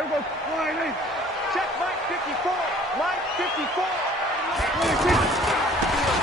Check Mike 54. Mike 54.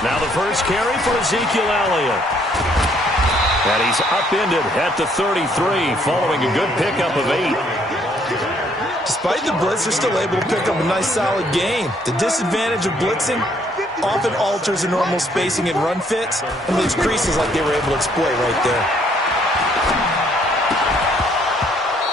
Now the first carry for Ezekiel Elliott. And he's upended at the 33 following a good pickup of 8. Despite the blitz, they're still able to pick up a nice solid gain. The disadvantage of blitzing often alters the normal spacing and run fits and leaves creases like they were able to exploit right there.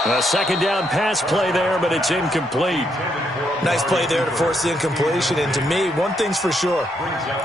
A second down pass play there, but it's incomplete. Nice play there to force the incompletion. And to me, one thing's for sure.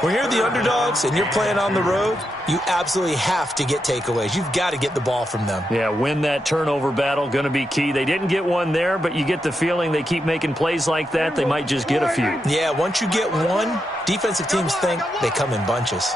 When you're the underdogs and you're playing on the road, you absolutely have to get takeaways. You've got to get the ball from them. Yeah, win that turnover battle, going to be key. They didn't get one there, but you get the feeling they keep making plays like that, they might just get a few. Yeah, once you get one, defensive teams think they come in bunches.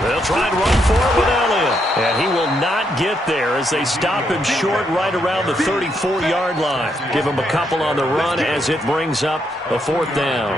They'll try and run for it with Elliott. And he will not get there as they stop him short right around the 34-yard line. Give him a couple on the run as it brings up a 4th down.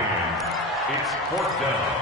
It's 4th down.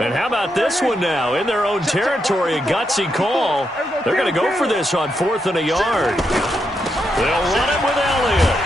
And how about this one now? In their own territory, a gutsy call. They're going to go for this on 4th and a yard. They'll run it with Elliott.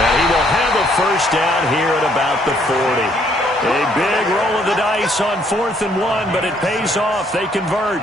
And he will have a first down here at about the 40. A big roll of the dice on 4th and 1, but it pays off. They convert.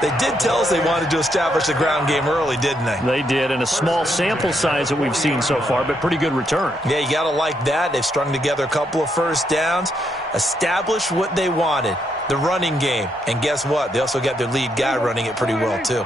They did tell us they wanted to establish the ground game early, didn't they? They did, and a small sample size that we've seen so far, but pretty good return. Yeah, you got to like that. They've strung together a couple of first downs, established what they wanted, the running game. And guess what? They also got their lead guy running it pretty well, too.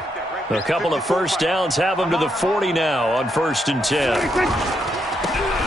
A couple of first downs have them to the 40 now on 1st and 10.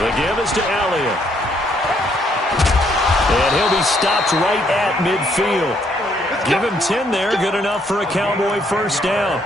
The give is to Elliott. And he'll be stopped right at midfield. Give him 10 there, good enough for a Cowboy first down.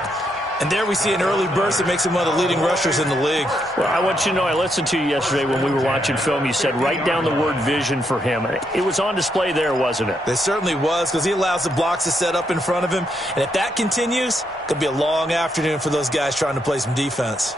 And there we see an early burst that makes him one of the leading rushers in the league. Well, I want you to know, I listened to you yesterday when we were watching film. You said write down the word vision for him. It was on display there, wasn't it? It certainly was, because he allows the blocks to set up in front of him. And if that continues, it could be a long afternoon for those guys trying to play some defense.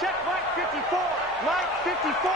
Check Mike 54. Mike 54.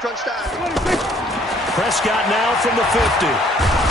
Crunch time. Prescott now from the 50.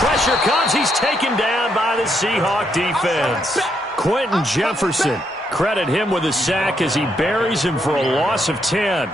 Pressure comes. He's taken down by the Seahawk defense. Quentin Jefferson. Credit him with a sack as he buries him for a loss of 10.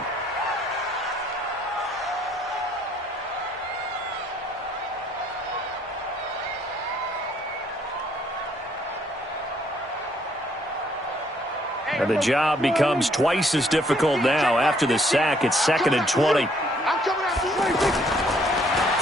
And the job becomes twice as difficult now. After the sack, it's 2nd and 20.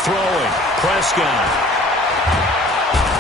Throwing, Prescott.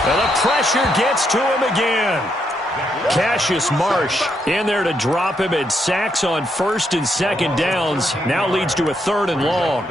And the pressure gets to him again. Cassius Marsh in there to drop him, and sacks on 1st and 2nd downs. Now leads to a 3rd and long.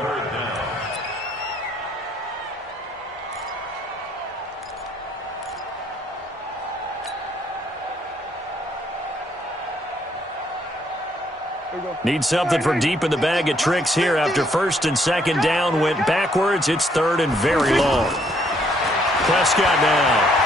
Need something from deep in the bag of tricks here after 1st and 2nd down went backwards. It's 3rd and very long. Prescott now.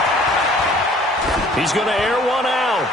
He's going to air one out.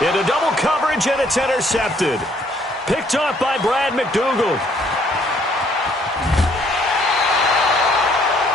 Into double coverage, and it's intercepted. Picked off by Brad McDougald.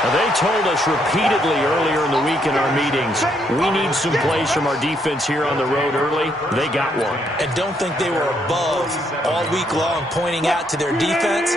They told us repeatedly earlier in the week in our meetings, we need some plays from our defense here on the road early. They got one. And don't think they were above all week long pointing out to their defense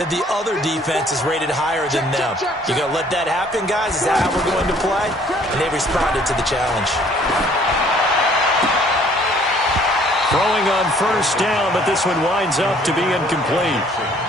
that the other defense is rated higher than them. You're going to let that happen, guys? Is that how we're going to play? And they responded to the challenge. Throwing on 1st down, but this one winds up to be incomplete.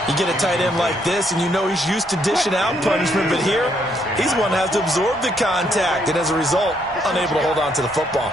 You get a tight end like this, and you know he's used to dishing out punishment, but here, he's one that has to absorb the contact, and as a result, unable to hold on to the football.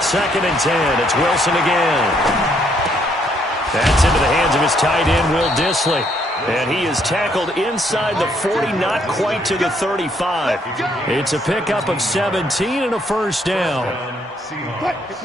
2nd and 10. It's Wilson again. That's into the hands of his tight end, Will Dissly. And he is tackled inside the 40, not quite to the 35. It's a pickup of 17 and a first down.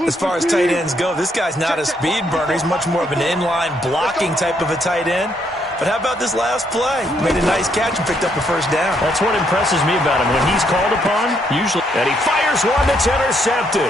As far as tight ends go, this guy's not a speed burner. He's much more of an inline blocking type of a tight end. But how about this last play? Made a nice catch and picked up a first down. That's what impresses me about him. When he's called upon, usually... And he fires one that's intercepted.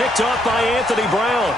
Picked off by Anthony Brown.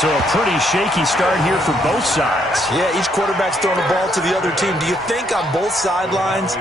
So a pretty shaky start here for both sides. Yeah, each quarterback's throwing the ball to the other team. Do you think on both sidelines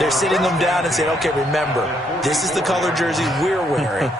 they're sitting them down and saying, okay, remember, this is the color jersey we're wearing.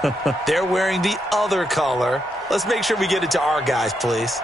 They're wearing the other color. Let's make sure we get it to our guys, please.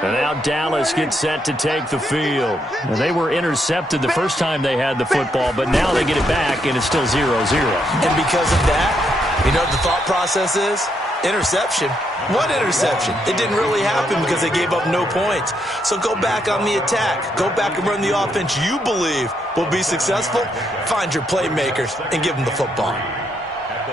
And now Dallas gets set to take the field. And they were intercepted the first time they had the football, but now they get it back, and it's still 0-0. And because of that, you know what the thought process is? Interception. What interception? It didn't really happen because they gave up no points. So go back on the attack. Go back and run the offense you believe will be successful. Find your playmakers and give them the football. At the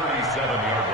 37-yard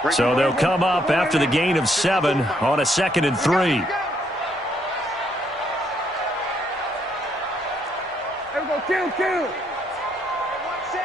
line. So they'll come up after the gain of 7 on a 2nd and 3. There we go, kill. One set.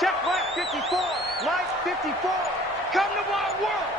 Check Mike 54. Mike 54. Come to my world.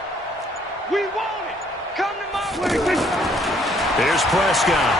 We want it. Come to my world. Here's Prescott.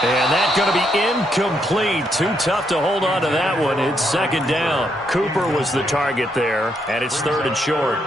And that's going to be incomplete. Too tough to hold on to that one. It's 2nd down. Cooper was the target there, and it's 3rd and short.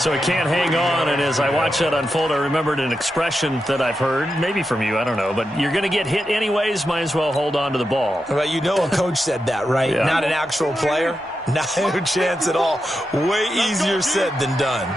So he can't hang on, and as I watched that unfold, I remembered an expression that I've heard, maybe from you, I don't know, but you're going to get hit anyways, might as well hold on to the ball. Well, you know a coach said that, right? Yeah. Not an actual player. Not a chance at all. Way easier said than done.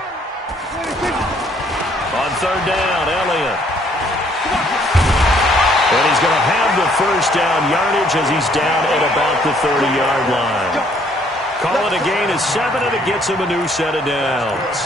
On 3rd down, Elliott. And he's going to have the first down yardage as he's down at about the 30-yard line. Call it a gain of 7, and it gets him a new set of downs.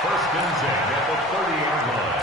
First and 10 at the 30-yard line.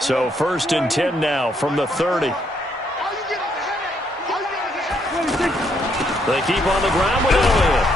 So 1st and 10 now from the 30. They keep on the ground with Elliott.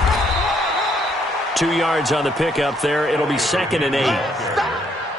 2 yards on the pickup there. It'll be 2nd and 8.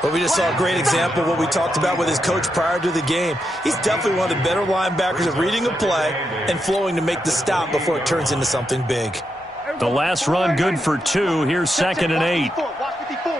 Well, we just saw a great example of what we talked about with his coach prior to the game. He's definitely one of the better linebackers at reading a play and flowing to make the stop before it turns into something big. The last run good for 2. Here's 2nd and 8. Watch 54.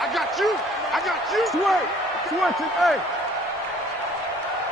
I got you. Switch it, hey.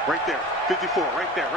Right there. 54. Right there.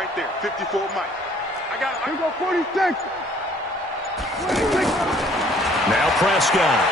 54, Mike. I got it. Here go 46. Now Prescott.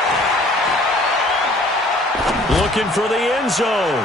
Looking for the end zone.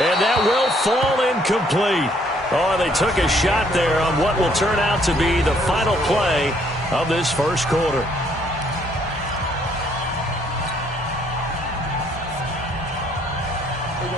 And that will fall incomplete. Oh, they took a shot there on what will turn out to be the final play of this first quarter.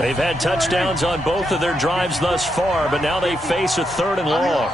They've had touchdowns on both of their drives thus far, but now they face a 3rd and long.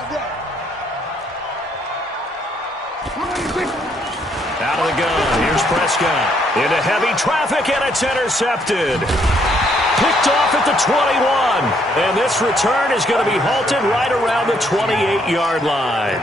Out of the gun, here's Prescott. Into heavy traffic, and it's intercepted. Picked off at the 21. And this return is going to be halted right around the 28-yard line.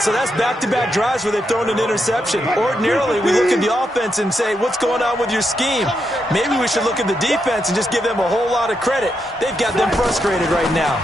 So that's back-to-back drives where they've thrown an interception. Ordinarily, we look at the offense and say, what's going on with your scheme? Maybe we should look at the defense and just give them a whole lot of credit. They've got them frustrated right now.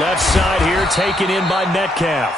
Left side here taken in by Metcalf.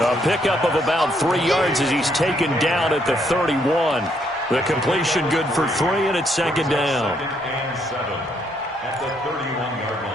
A pickup of about 3 yards as he's taken down at the 31. The completion good for 3, and it's 2nd down. 2nd and 7 at the 31-yard line.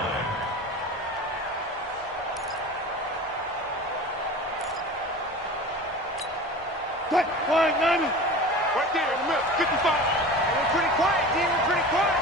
Right there in the middle. 55. We're pretty quiet, team. We're pretty quiet.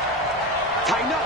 Tighten up.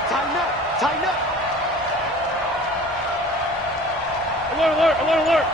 Alert.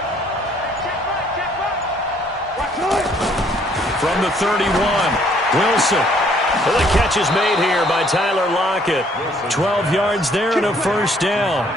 Check back. Watch it. From the 31, Wilson. Well, the catch is made here by Tyler Lockett. 12 yards there and a first down.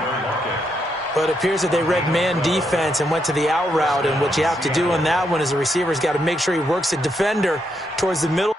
But it appears that they read man defense and went to the out route, and what you have to do in that one is the receiver's got to make sure he works the defender towards the middle.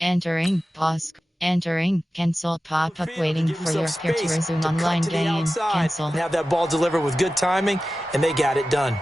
Entering, pause, entering, cancel, pop-up waiting for your pair to resume online game, cancel. And have that ball delivered with good timing, and they got it done.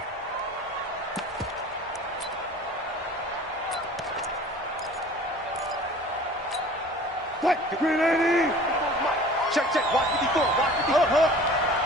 Check, check. Watch 54. Watch 54.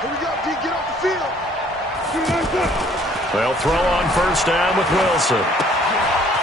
Here we go, D. Get off the field. They'll throw on first down with Wilson.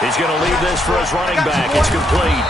He's going to leave this for his running back. It's complete.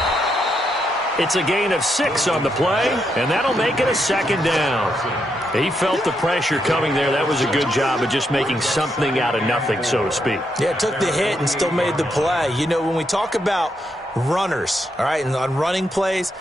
It's a gain of 6 on the play, and that'll make it a second down. He felt the pressure coming there. That was a good job of just making something out of nothing, so to speak. Yeah, took the hit and still made the play. You know, when we talk about runners, all right, and on running plays,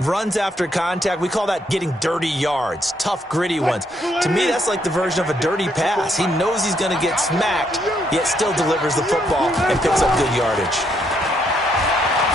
runs after contact, we call that getting dirty yards, tough, gritty ones. To me, that's like the version of a dirty pass. He knows he's going to get smacked, yet still delivers the football and picks up good yardage.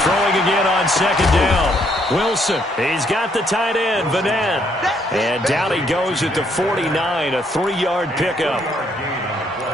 Throwing again on second down. Wilson, he's got the tight end, Vanette. And down he goes at the 49, a 3-yard pickup.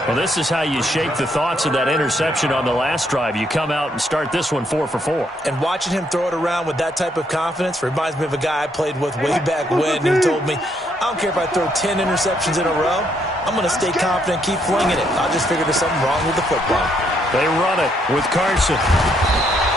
Well, this is how you shape the thoughts of that interception on the last drive. You come out and start this one 4 for 4. And watching him throw it around with that type of confidence reminds me of a guy I played with way back when who told me, I don't care if I throw 10 interceptions in a row, I'm going to stay confident, keep flinging it. I just figured there's something wrong with the football. They run it with Carson.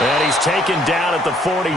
And he's taken down at the 43,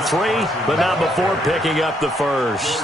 but not before picking up the first.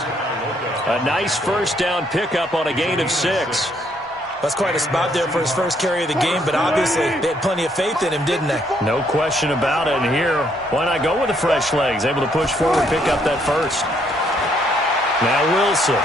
A nice first down pickup on a gain of 6. That's quite a spot there for his first carry of the game, but obviously they had plenty of faith in him, didn't they? No question about it. And here, why not go with the fresh legs? Able to push forward, pick up that first. Now Wilson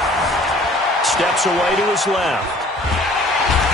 steps away to his left.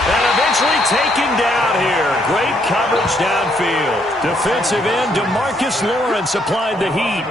And eventually taken down here. Great coverage downfield. Defensive end DeMarcus Lawrence applied the heat.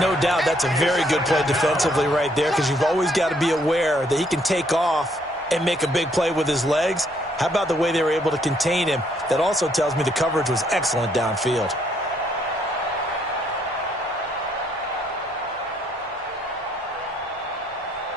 No doubt that's a very good play defensively right there, because you've always got to be aware that he can take off and make a big play with his legs. How about the way they were able to contain him? That also tells me the coverage was excellent downfield.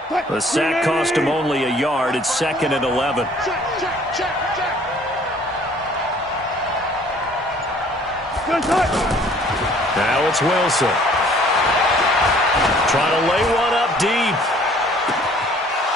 The sack cost him only a yard. It's 2nd and 11. Now it's Wilson. Trying to lay one up deep.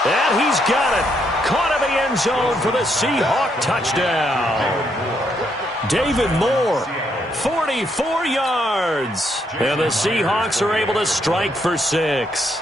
And he's got it. Caught in the end zone for the Seahawk touchdown. David Moore, 44 yards. And the Seahawks are able to strike for 6.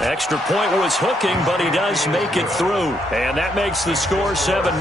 Extra point was hooking, but he does make it through. And that makes the score 7-0.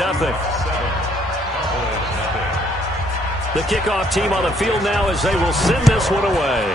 The kickoff team on the field now as they will send this one away.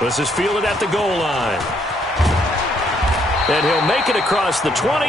This is fielded at the goal line. And he'll make it across the 20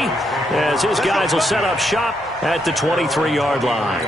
as his guys will set up shop at the 23-yard line.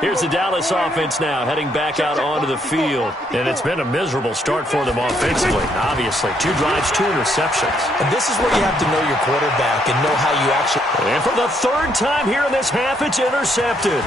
Here's the Dallas offense now, heading back out onto the field. And it's been a miserable start for them offensively, obviously. 2 drives, 2 interceptions. And this is where you have to know your quarterback and know how you actually... And for the 3rd time here in this half, it's intercepted.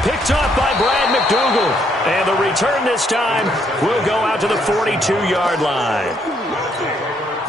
Picked up by Brad McDougal. And the return this time will go out to the 42-yard line.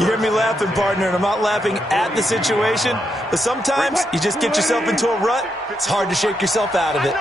You hear me laughing, partner, and I'm not laughing at the situation, but sometimes you just get yourself into a rut. It's hard to shake yourself out of it.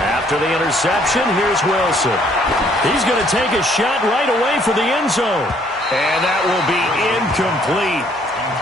After the interception, here's Wilson. He's going to take a shot right away for the end zone. And that will be incomplete.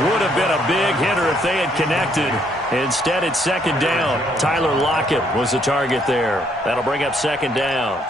Would have been a big hitter if they had connected. Instead, it's 2nd down. Tyler Lockett was the target there. That'll bring up 2nd down.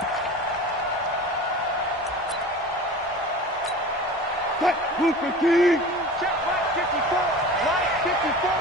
Check, Mike 54. Mike 54.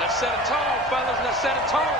Let's set a tone, fellas. Let's set a tone.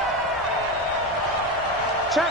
Check.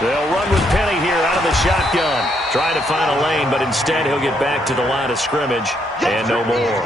They'll run with Penny here out of the shotgun. Trying to find a lane, but instead he'll get back to the line of scrimmage. And no more.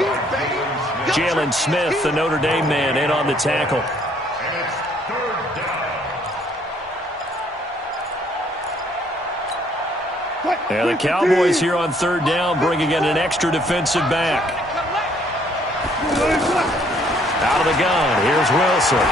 Jalen Smith, the Notre Dame man, in on the tackle. And the Cowboys here on 3rd down, bringing in an extra defensive back. Out of the gun, here's Wilson.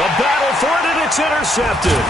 A battle for it, and it's intercepted.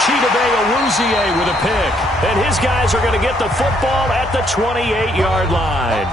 Chidobe Awuzie with a pick. And his guys are going to get the football at the 28-yard line.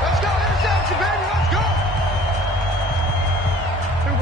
Let's go. Interception, baby. Let's go.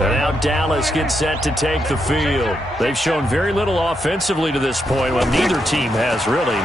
And now Dallas get set to take the field. They've shown very little offensively to this point. Well, neither team has, really.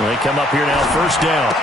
They come up here now, first down.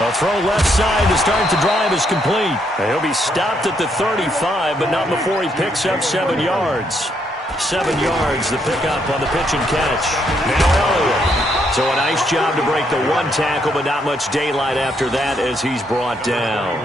A throw left side to start the drive is complete. He'll be stopped at the 35, but not before he picks up 7 yards. 7 yards, the pickup on the pitch and catch. Now Elliott. So a nice job to break the 1 tackle, but not much daylight after that as he's brought down.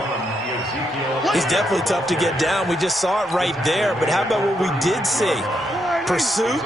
He's definitely tough to get down. We just saw it right there. But how about what we did see? Pursuit,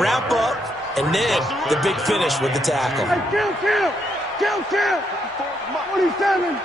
wrap up, and then the big finish with the tackle. Kill. 27.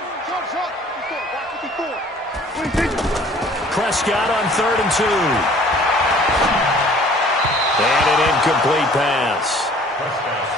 Prescott on 3rd and 2. And an incomplete pass.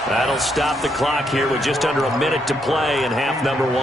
That'll stop the clock here with just under a minute to play in half number 1.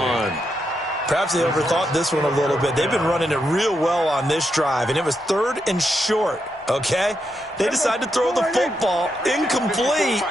Perhaps they overthought this one a little bit. They've been running it real well on this drive, and it was 3rd and short, okay? They decided to throw the football incomplete.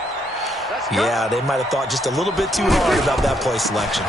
Yeah, they might have thought just a little bit too hard about that play selection.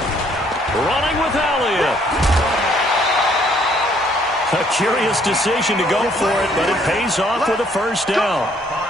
Running with Elliott. A curious decision to go for it, but it pays off with a first down.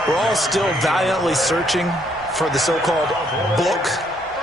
We're all still valiantly searching for the so-called book,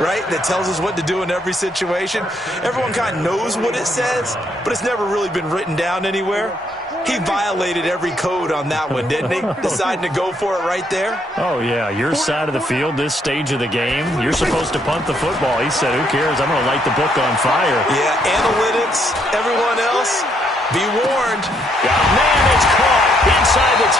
right, that tells us what to do in every situation. Everyone kind of knows what it says, but it's never really been written down anywhere. He violated every code on that one, didn't he? Deciding to go for it right there. Oh, yeah, your side of the field, this stage of the game, you're supposed to punt the football. He said, who cares? I'm going to light the book on fire. Yeah, analytics, everyone else, be warned. Man, it's caught inside the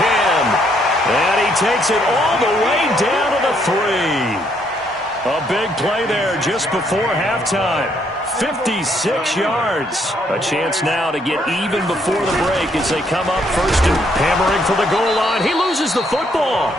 10. And he takes it all the way down to the 3. A big play there just before halftime. 56 yards. A chance now to get even before the break as they come up first and hammering for the goal line. He loses the football.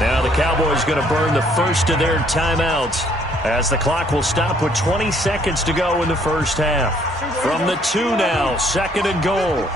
Now the Cowboys going to burn the first of their timeouts as the clock will stop with 20 seconds to go in the first half. From the 2 now, 2nd and goal.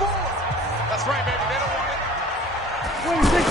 That's right, baby. They don't want it.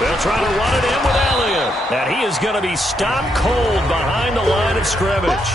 They'll try to run it in with Elliott. And he is going to be stopped cold behind the line of scrimmage.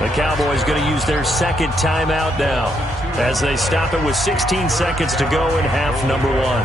The Cowboys going to use their 2nd timeout now as they stop it with 16 seconds to go in half number 1.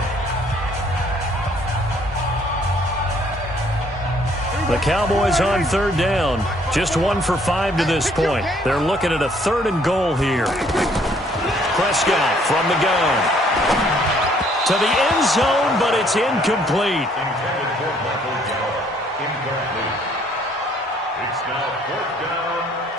The Cowboys on 3rd down. Just 1 for 5 to this point. They're looking at a 3rd and goal here. Prescott from the gun. To the end zone, but it's incomplete.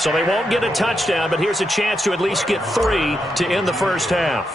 So they won't get a touchdown, but here's a chance to at least get 3 to end the first half.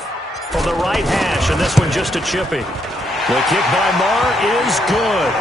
From the right hash, and this one just a chippy. The kick by Marr is good.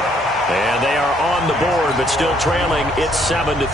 And they are on the board, but still trailing. It's 7-3.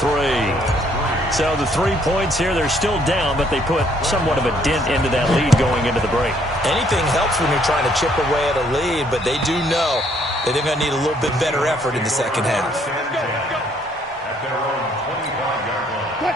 So the 3 points here, they're still down, but they put somewhat of a dent into that lead going into the break. Anything helps when you're trying to chip away at a lead, but they do know that they're going to need a little bit better effort in the second half.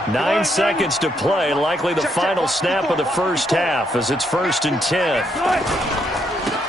9 seconds to play, likely the final snap of the first half as it's 1st and 10.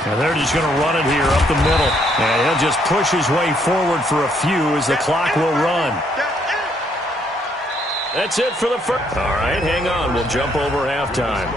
And they're just going to run it here up the middle. And he'll just push his way forward for a few as the clock will run. That's it for the first. All right, hang on. We'll jump over halftime.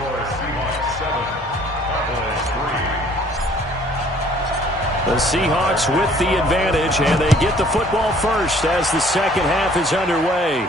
The Seahawks with the advantage, and they get the football first as the second half is underway.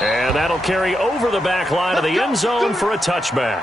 And that'll carry over the back line of the end zone for a touchback.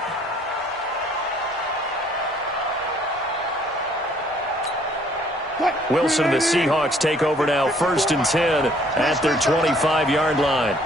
Wilson and the Seahawks take over now, 1st and 10 at their 25-yard line.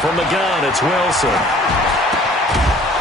From the gun, it's Wilson.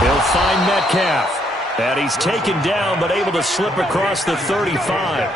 He'll find Metcalf. And he's taken down, but able to slip across the 35.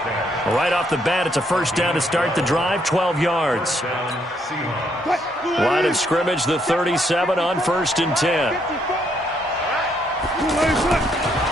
Right off the bat, it's a first down to start the drive, 12 yards. Line of scrimmage, the 37 on 1st and 10.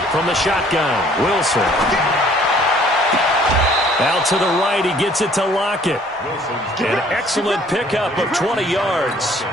From the shotgun, Wilson. Out to the right, he gets it to Lockett. An excellent pickup of 20 yards.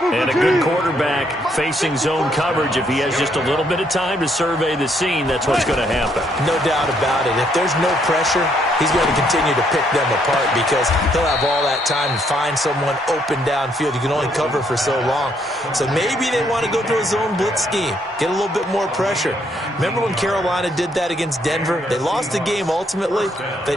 And a good quarterback facing zone coverage. If he has just a little bit of time to survey the scene, that's what's going to happen. No doubt about it. If there's no pressure, he's going to continue to pick them apart because he'll have all that time to find someone open downfield. You can only cover for so long. So maybe they want to go to a zone blitz scheme, get a little bit more pressure. Remember when Carolina did that against Denver? They lost the game ultimately. They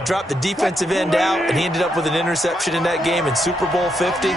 dropped the defensive end out, and he ended up with an interception in that game in Super Bowl 50.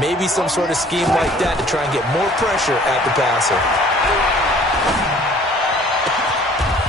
Maybe some sort of scheme like that to try and get more pressure at the passer.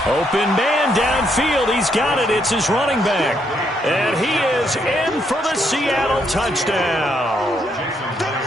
Open man downfield. He's got it. It's his running back. And he is in for the Seattle touchdown.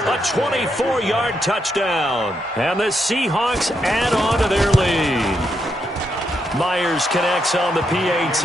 A 24-yard touchdown. And the Seahawks add on to their lead. Myers connects on the PAT.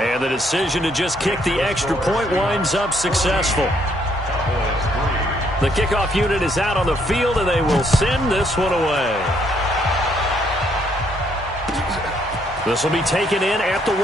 And the decision to just kick the extra point winds up successful. The kickoff unit is out on the field, and they will send this one away. This will be taken in at the 1.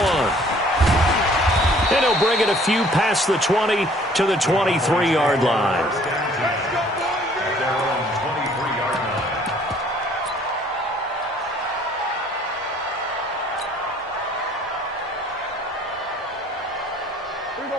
And he'll bring it a few past the 20 to the 23-yard line.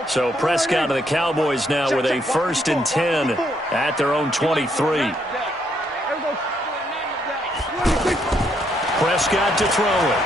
So Prescott and the Cowboys now with a 1st and 10 at their own 23. Prescott to throw it.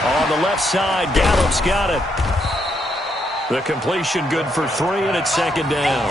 On the left side, Gallup's got it. The completion good for 3, and it's 2nd down.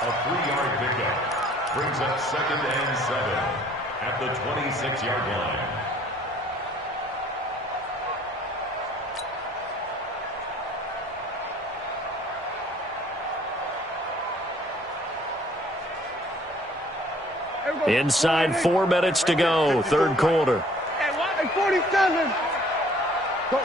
A 3-yard pickup brings up 2nd and 7 at the 26-yard line. Inside 4 minutes to go, 3rd quarter. Hey, 47. Go,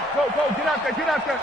get out there, get out there.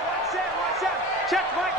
Watch out. Check, Mike.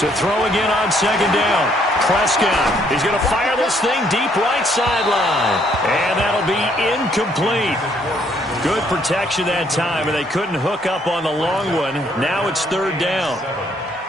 To throw again on 2nd down. Prescott, he's going to fire this thing deep right sideline. And that'll be incomplete. Good protection that time, and they couldn't hook up on the long one. Now it's 3rd down.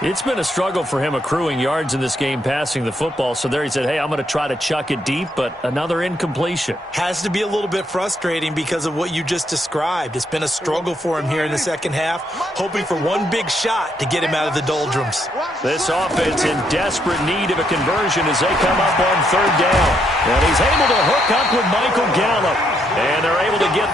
It's been a struggle for him accruing yards in this game passing the football. So there he said, hey, I'm going to try to chuck it deep, but another incompletion. Has to be a little bit frustrating because of what you just described. It's been a struggle for him here in the second half, hoping for one big shot to get him out of the doldrums. This offense in desperate need of a conversion as they come up on 3rd down. And he's able to hook up with Michael Gallup. And they're able to get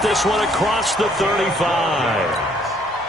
this one across the 35.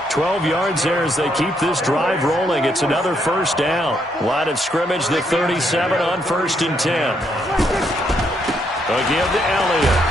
12 yards there as they keep this drive rolling. It's another 1st down. Line of scrimmage, the 37 on 1st and 10. Again to Elliott.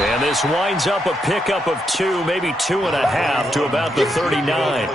And this winds up a pickup of 2, maybe 2.5 to about the 39.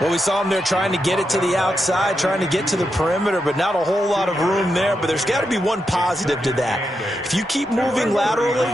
Well, we saw him there trying to get it to the outside, trying to get to the perimeter, but not a whole lot of room there. But there's got to be one positive to that. If you keep moving laterally,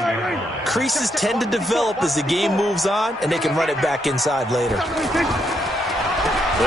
creases tend to develop as the game moves on, and they can run it back inside later. They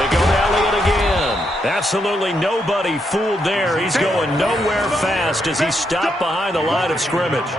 go to Elliott again. Absolutely nobody fooled there. He's going nowhere fast as he's stopped behind the line of scrimmage.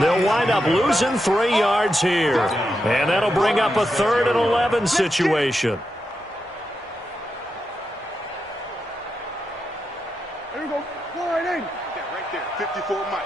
They'll wind up losing 3 yards here. And that'll bring up a 3rd and 11 situation. There you go. Go right in. Right there. 54 Mike.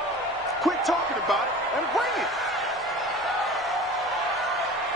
Quit talking about it and bring it.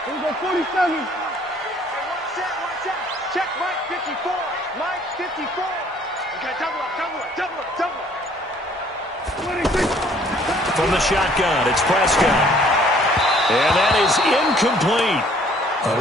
There you go. 47. Hey, watch out. Check Mike 54. Mike 54. Okay, double up. 26. From the shotgun, it's Prescott. And that is incomplete.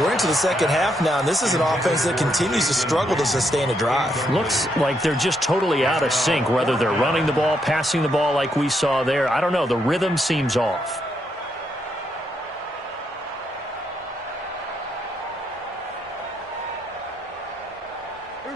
We're into the second half now, and this is an offense that continues to struggle to sustain a drive. Looks like they're just totally out of sync, whether they're running the ball, passing the ball like we saw there. I don't know. The rhythm seems off.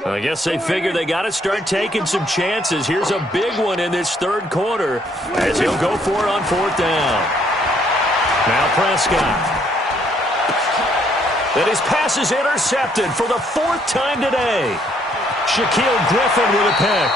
I guess they figure they got to start taking some chances. Here's a big one in this 3rd quarter as he'll go for it on 4th down. Now Prescott. And his pass is intercepted for the 4th time today. Shaquille Griffin with a pick.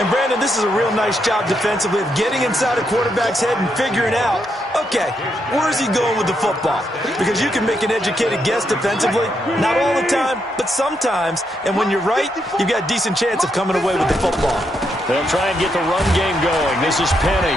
And, Brandon, this is a real nice job defensively of getting inside a quarterback's head and figuring out, okay, where's he going with the football? Because you can make an educated guess defensively. Not all the time, but sometimes. And when you're right, you've got a decent chance of coming away with the football. They'll try and get the run game going. This is Penny.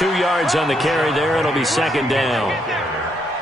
2 yards on the carry there. It'll be second down.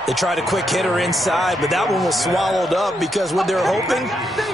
They tried a quick hitter inside, but that one was swallowed up because what they're hoping,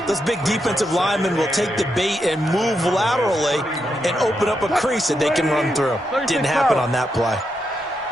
those big defensive linemen will take the bait and move laterally and open up a crease that they can run through. Didn't happen on that play.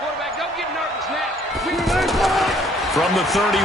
Quarterback, don't get nervous now. From the 31,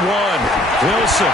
Wilson.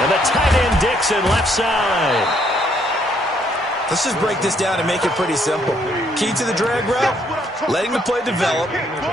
And the tight end Dixon left side. Let's just break this down and make it pretty simple. Key to the drag route, letting the play develop,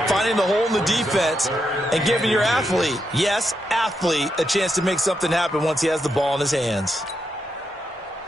finding the hole in the defense, and giving your athlete, yes, athlete, a chance to make something happen once he has the ball in his hands.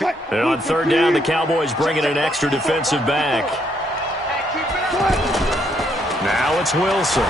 And on third down, the Cowboys bringing an extra defensive back. Now it's Wilson.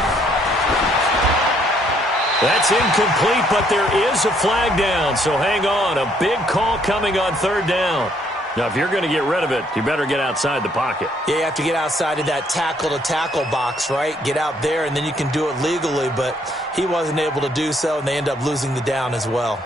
That's incomplete, but there is a flag down, so hang on. A big call coming on third down. Now, if you're going to get rid of it, you better get outside the pocket. Yeah, you have to get outside of that tackle-to-tackle box, right? Get out there, and then you can do it legally, but he wasn't able to do so, and they end up losing the down as well.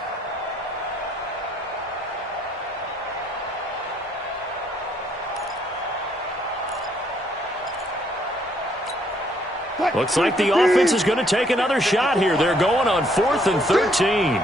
Looks like the offense is going to take another shot here. They're going on 4th and 13.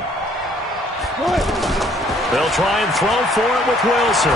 They'll try and throw for it with Wilson.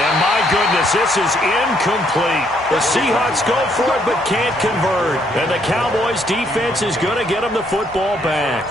And my goodness, this is incomplete. The Seahawks go for it but can't convert. And the Cowboys defense is going to get them the football back.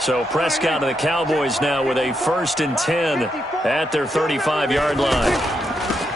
So Prescott and the Cowboys now with a 1st and 10 at their 35-yard line.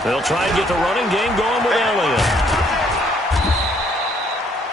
They'll try and get the running game going with Elliott.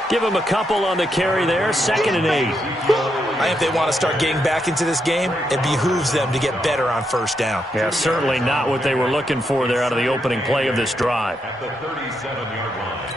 Give him a couple on the carry there, 2nd and 8. I think if they want to start getting back into this game, it behooves them to get better on first down. Yeah, certainly not what they were looking for there out of the opening play of this drive. At the 37-yard line.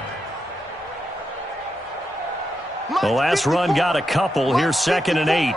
The last run got a couple. Here's 2nd and 8.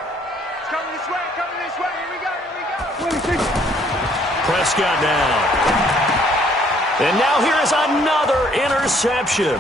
Coming this way, here we go. Prescott now. And now here is another interception.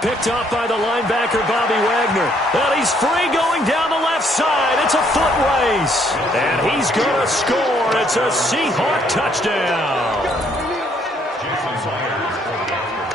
Picked off by the linebacker, Bobby Wagner. And he's free going down the left side. It's a foot race. And he's going to score. It's a Seahawk touchdown.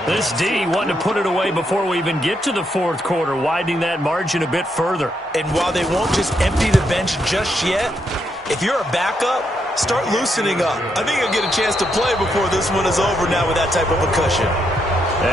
This D wanting to put it away before we even get to the 4th quarter, widening that margin a bit further. And while they won't just empty the bench just yet, if you're a backup, start loosening up. I think you'll get a chance to play before this one is over now with that type of a cushion.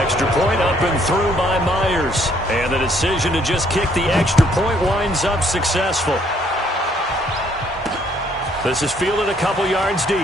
Extra point up and through by Myers. And the decision to just kick the extra point winds up successful. This is fielded a couple yards deep.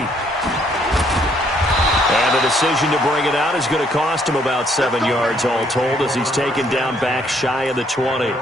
And the decision to bring it out is going to cost him about 7 yards all told as he's taken down back shy of the 20.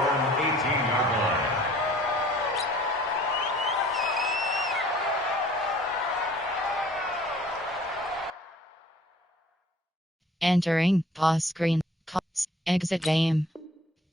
Entering, pause screen, calls, exit game.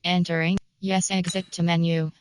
Entering, yes, exit to menu.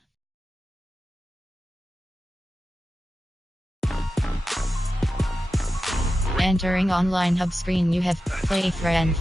Entering online hub screen, you have play friend.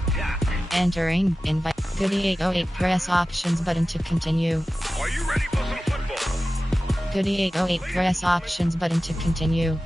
Entering, invite, goody 808, press options button to continue. Are you ready for some football? Goody 808, press options button to continue.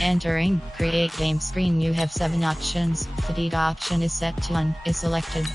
Entering, create game screen, you have 7 options. Fatigue option is set to 1, is selected.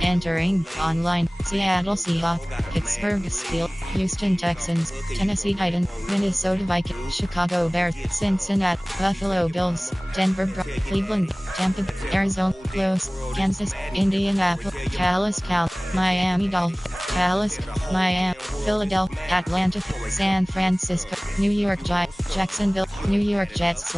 Entering, online, Seattle Seahawks, Pittsburgh Steelers, Houston Texans, Tennessee Titans, Minnesota Vikings, Chicago Bears, Cincinnati, Buffalo Bills, Denver Broncos, Cleveland, Tampa, Arizona, Los, Kansas, Indianapolis, Dallas Cal, Miami Dolphins, Dallas, Miami, Philadelphia, Atlanta, San Francisco, New York Giants, Jacksonville, New York Jets,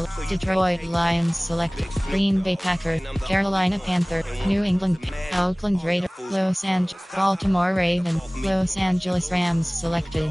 Detroit Lions selected, Green Bay Packers, Carolina Panthers, New England, Oakland Raiders, Los Angeles, Baltimore Ravens, Los Angeles Rams selected.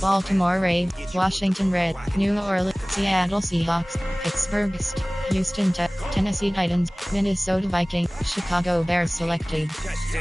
Baltimore Ravens, Washington Red, New Orleans, Seattle Seahawks, Pittsburgh Steelers, Houston Texans, Tennessee Titans, Minnesota Vikings, Chicago Bears selected.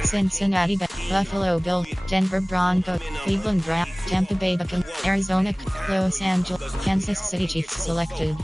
Cincinnati Bengals, Buffalo Bills, Denver Broncos, Cleveland Browns, Tampa Bay Buccaneers, Arizona, Los Angeles, Kansas City Chiefs selected.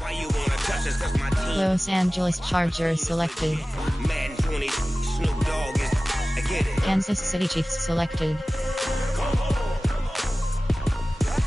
Los Angeles Chargers selected. Snoop Dogg is, I get it. Kansas City Chiefs selected.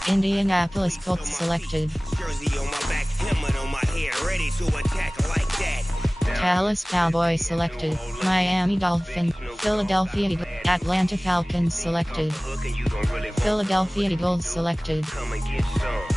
Indianapolis Colts selected. Jersey on my back, helmet on my head, ready to attack like that. Dallas Cowboys selected. Miami Dolphins, Philadelphia Eagles, Atlanta Falcons selected. Philadelphia Eagles selected. Come and get some.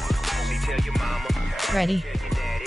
See, tell your mama. Ready. Tell your daddy.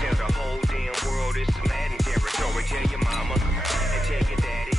Tell the whole damn world it's Madden territory. Tell your mama. And tell your daddy.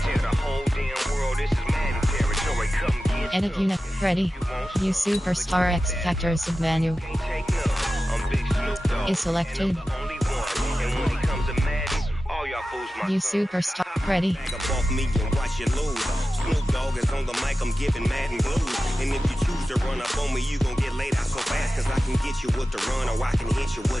Tell the whole damn world this is Madden territory. Come get Edit some. unit. Ready. You Superstar X Factor Submenu Take none. I'm Big Snoop Dogg. is selected. The only one. And when it comes to Madden, all y'all fools my You son. Superstar. Ready. Back up off me and watch you lose. Snoop Dogg is on the mic, I'm giving Madden blues. And if you choose to run up on me, you gon' get laid out so fast. Cause I can get you with the run or I can hit you with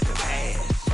the pass.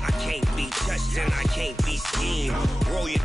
I can't be touched and I can't be schemed. Roll you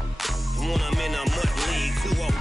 when I'm in a mud league. 2-0,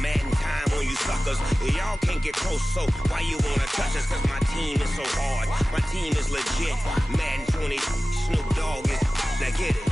Madden time on you suckers. Y'all can't get close, so why you wanna touch us? Cause my team is so hard. My team is legit. Madden 20, Snoop Dogg is, now get it.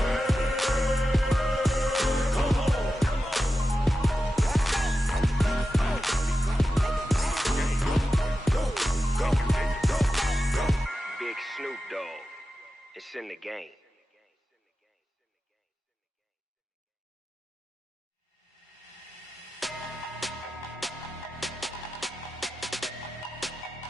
Big Snoop Dogg, it's in the game.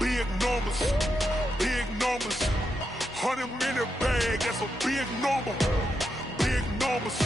Big numbers, big numbers. 100-minute bag, that's a big number. Big numbers,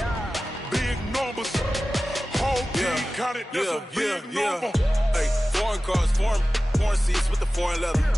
big numbers. Whole team counted, that's a big number. Hey, foreign cars, foreign seats with the foreign leather.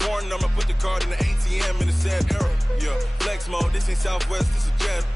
Foreign number, put the card in the ATM in a sad era. Yeah, flex mode, this ain't Southwest, this is Jet.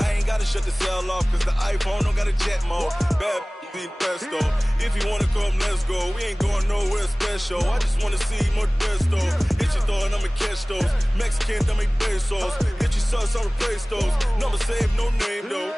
I ain't gotta shut the cell off, cause the iPhone don't got a jet mode. Bad be pesto. If you wanna come, let's go. We ain't going nowhere special. I just wanna see more desto. Hit your throw and I'ma catch those. Mexican, dummy pesos. Hit your sauce, I'll replace those. Number saved, no name though.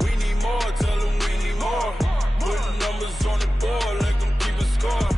We need more, tell them we need more. Putting numbers on the board, like them keeping score.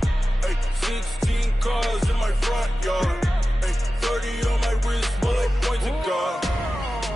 Hey, 16 cars in my front yard. Hey, 30 on my wrist, while I point to God.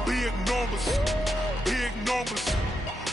Big numbers, big numbers.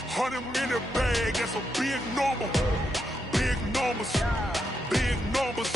100-minute bag, that's a big number. Big numbers, big numbers.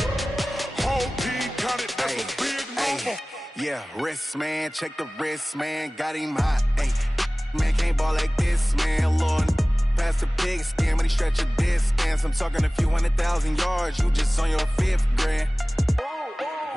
Whole team counted, that's a big number. Yeah, wrist man, check the wrist man, got him hot. Ay, man can't ball like this, man. Lord, past the pig skin when he stretch a distance. I'm talking a few 100,000 yards, you just on your 5th grand.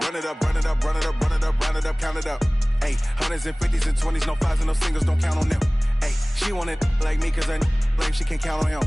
Run it up, run it up, run it up, run it up, run it up, count it up. Ay, 100s and 50s and 20s, no 5s and no singles, don't count on them. Ay, she want it like me cause I blame she can't count on him.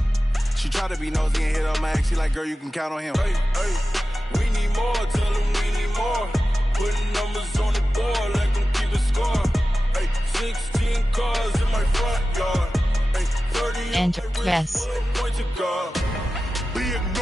She try to be nosy and hit up my ex, she like, girl, you can count on him. Hey, we need more, tell them we need more. Putting numbers on the board, like them keeping score. Hey, 16 cars in my front yard. Hey, 30 Enter. Yes. point to God.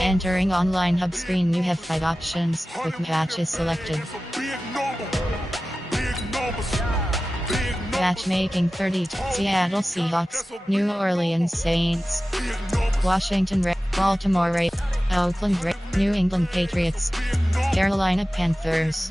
Entering online hub screen, you have 5 options. Quick matches selected. Big number, big numbers, big numbers. Matchmaking 30. Seattle Seahawks, New Orleans Saints, Washington Red, Baltimore Ravens, Oakland Raiders, New England Patriots, Carolina Panthers,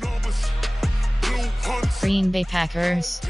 Green Bay Packers,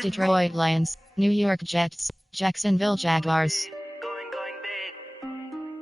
Detroit Lions, New York Jets, Jacksonville Jaguars. Going big.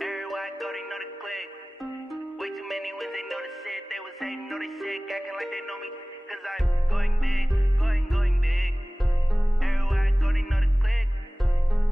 Everywhere I go, they know the click. Way too many wins, they know the shit. They was hating, know they sick, acting like they know me. Cause I'm going big, going big. Everywhere I go, they know the click.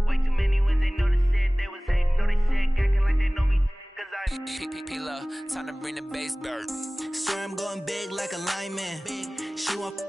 Way too many wins, they know the shit. They was hating, know they sick, acting like they know me. Cause I'm P-Love, time to bring the bass bird. Swear I'm going big like a lineman. She want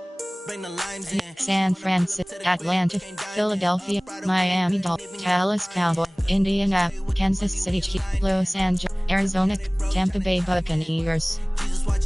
bring the limes in. San Francisco, Atlanta, Philadelphia, Miami Dolphins, Dallas Cowboys, Indianapolis, Kansas City Chiefs, Los Angeles, Arizona, Tampa Bay Buccaneers,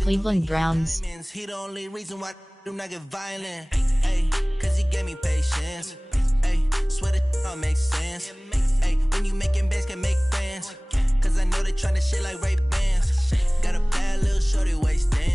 Cleveland Browns. He the only reason why do not get violent. Hey, cause he gave me patience. Hey, swear that all makes sense. Hey, when you making bands can make friends. Cause I know they tryna shit like Ray Bans. Got a bad little shorty wasting.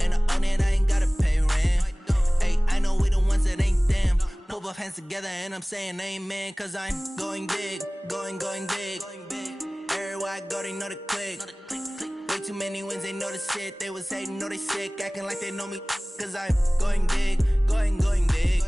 And I own it, I ain't gotta pay rent. Hey, I know we the ones that ain't them. Pull both hands hands together and I'm saying amen, cause I'm going big, going big. Everywhere I go, they know the click. Way too many wins, they know the shit. They was hating, know they sick, acting like they know me, cause I'm going big, going big.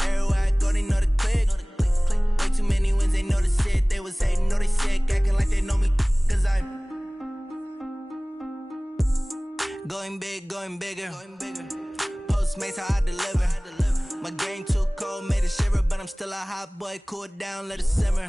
Everywhere I go, they know the click. Way too many wins, they know the shit. They was hating, know they sick, acting like they know me, cause I'm going big, going bigger. Postmates, how I deliver. My game too cold, made it shiver, but I'm still a hot boy. Cool it down, let it simmer.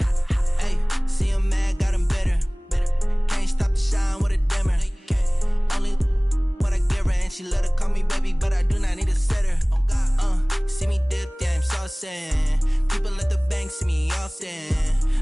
Hey, see him mad, got him bitter. Can't stop the shine with a dimmer. Only what I give her, and she let her call me baby, but I do not need a sitter. See me dip, yeah, I'm saucing. People at the bank see me often.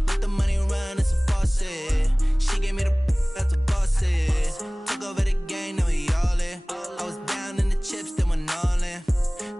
Let the money run, it's a faucet. She gave me the that's a bosses. Took over the game, now we all in. I was down in the chips, then went all in.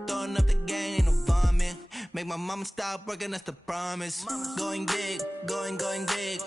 Throwing up the game, ain't no vomit. Make my mama stop working, that's the promise. Going big, going big.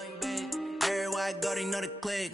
Everywhere I go, they know the click.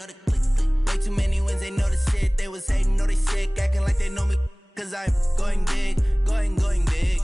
Way too many wins, they know the shit. They was hating, know they sick, acting like they know me, cause I'm going big, going big.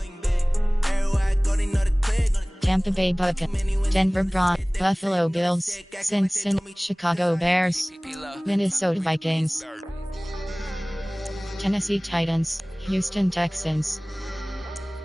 Everywhere I go, they know the click. Tampa Bay Buccaneers, Denver Broncos, Buffalo Bills, Cincinnati, Chicago Bears, Minnesota Vikings, Tennessee Titans, Houston Texans,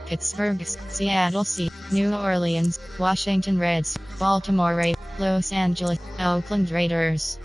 Pittsburgh, Seattle Seahawks, New Orleans, Washington Reds, Baltimore Ravens, Los Angeles, Oakland Raiders,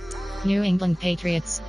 New England Patriots,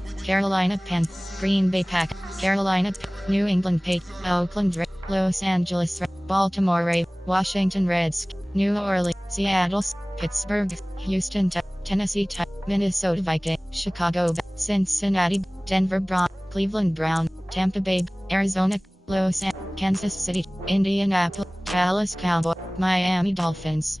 Carolina Panthers, Green Bay Packers, Carolina, New England Patriots, Oakland Raiders, Los Angeles, Baltimore Ravens, Washington Reds, New Orleans, Seattle, Pittsburgh, Houston, Tennessee Titans, Minnesota Vikings, Chicago, Cincinnati, Denver Broncos, Cleveland Browns, Tampa Bay, Arizona, Los Angeles, Kansas City, Indianapolis, Dallas Cowboys, Miami Dolphins,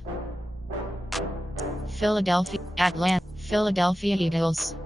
Philadelphia, Atlanta, Philadelphia Eagles.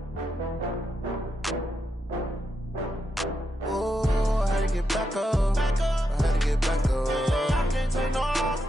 Oh, I had to get back up. I had to get back up. I can't take no loss.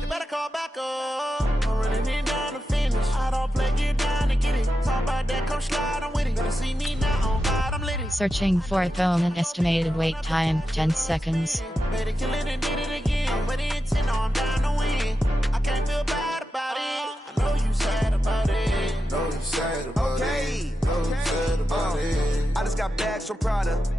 You better call back up. I'm really need down to finish. I don't play, get down to get it. Talk about that, come slide, I'm with it. Better see me now, on God, I'm lit. Searching for opponent, estimated wait time 10 seconds. Better kill it and did it again. But the intent, I'm down to win. I can't feel bad about it. I know you sad about it. Know you sad about it. Know you sad about it. I just got bags from Prada.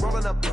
Rolling up.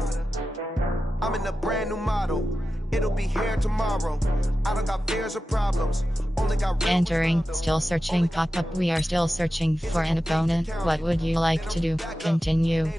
I'm in a brand new model. It'll be here tomorrow. I don't got fears or problems. Only got entering, still searching pop-up. We are still searching for an opponent. What would you like to do? Continue.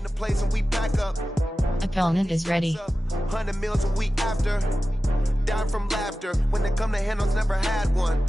Opponent is ready. 100 meals a week after. Dying from laughter. When they come to handles, never had one.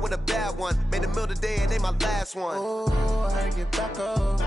With a bad one. Made a meal today and they my last one. Oh, I had to get back up. I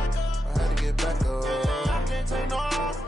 had to get back up. I can't take no loss.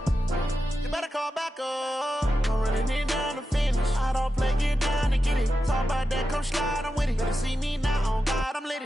You better call back up. I'm really need down to finish. I don't play, get down to get it. Talk about that, come slide, I'm with it. Better see me now, on God, I'm lit.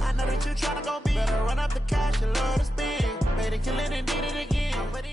I know that you tryna go big. Better run up the cash and love to spend. Better kill it and did it again. But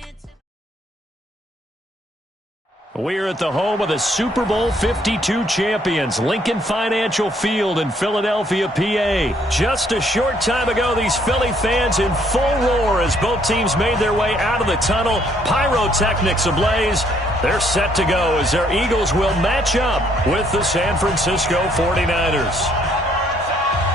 We're at the home of the Super Bowl 52 champions, Lincoln Financial Field in Philadelphia, PA. Just a short time ago, these Philly fans in full roar as both teams made their way out of the tunnel. Pyrotechnics ablaze. They're set to go as their Eagles will match up with the San Francisco 49ers.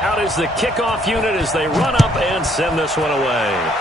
Out is the kickoff unit as they run up and send this one away.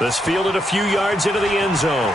This fielded a few yards into the end zone.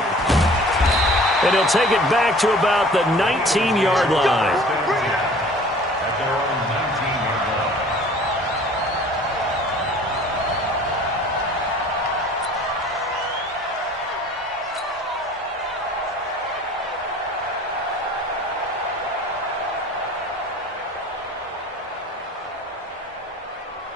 And he'll take it back to about the 19-yard line.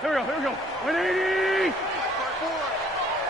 Here we go. 180!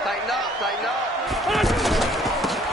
Tighten up.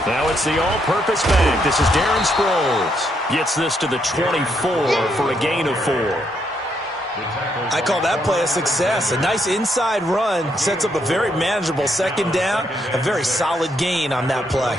Now it's the all-purpose bank. This is Darren Sproles. Gets this to the 24 for a gain of 4. I call that play a success. A nice inside run sets up a very manageable second down, a very solid gain on that play.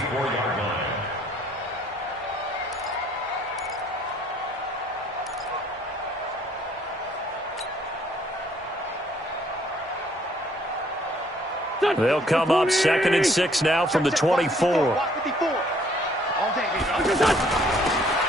They'll come up 2nd and 6 now from the 24.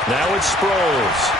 Now it's Sproles.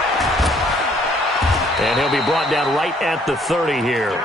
And he'll be brought down right at the 30 here.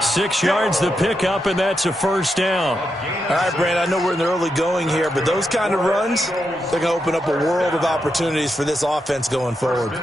6 yards the pickup, and that's a first down. All right, Brandon, I know we're in the early going here, but those kind of runs, they're going to open up a world of opportunities for this offense going forward.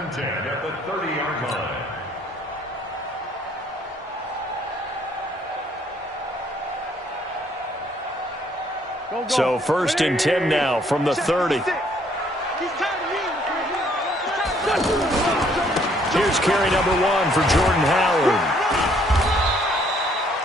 So 1st and 10 now from the 30. Here's carry number 1 for Jordan Howard.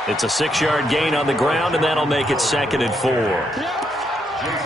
It's a 6-yard gain on the ground, and that'll make it 2nd and 4.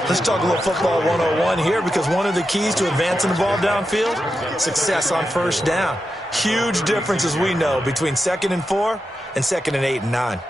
Let's talk a little football 101 here, because one of the keys to advancing the ball downfield, success on first down. Huge difference, as we know, between 2nd and 4 and 2nd and 8 and 9.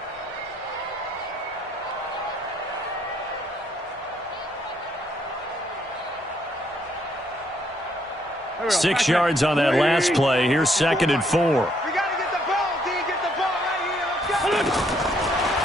Six yards on that last play. Here's 2nd and 4.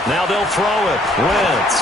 Now they'll throw it. Wentz.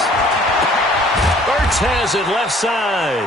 Ertz has it left side.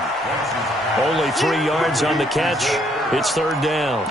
Only 3 yards on the catch. It's 3rd down.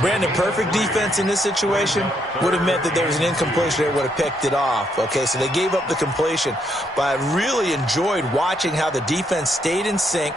Brandon, perfect defense in this situation would have meant that there was an incompletion that would have picked it off. Okay, so they gave up the completion. But I really enjoyed watching how the defense stayed in sync,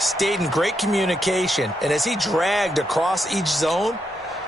stayed in great communication, and as he dragged across each zone,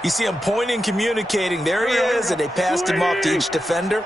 you see him pointing, communicating. There he is, and they passed him off to each defender.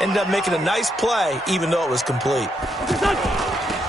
Ended up making a nice play, even though it was complete.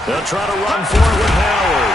They'll try to run for it with Howard.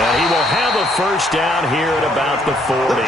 And he will have a first down here at about the 40.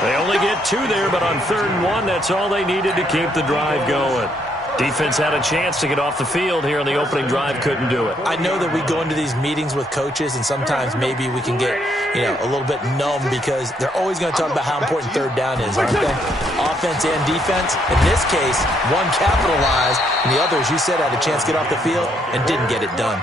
They only get 2 there, but on 3rd and 1, that's all they needed to keep the drive going. Defense had a chance to get off the field here on the opening drive, couldn't do it. I know that we go into these meetings with coaches, and sometimes maybe we can get, a little bit numb, because they're always going to talk about how important 3rd down is, aren't they? Offense and defense. In this case, one capitalized, and the other, as you said, had a chance to get off the field and didn't get it done.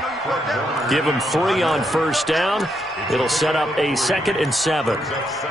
Give them 3 on first down. It'll set up a 2nd and 7.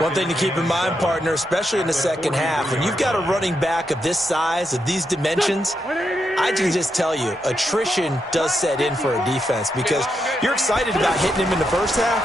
One thing to keep in mind, partner, especially in the second half, when you've got a running back of this size, of these dimensions, I can just tell you, attrition does set in for a defense, because you're excited about hitting him in the first half.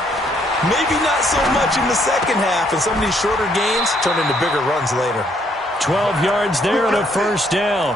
Maybe not so much in the second half, and some of these shorter gains turn into bigger runs later. 12 yards there and a first down.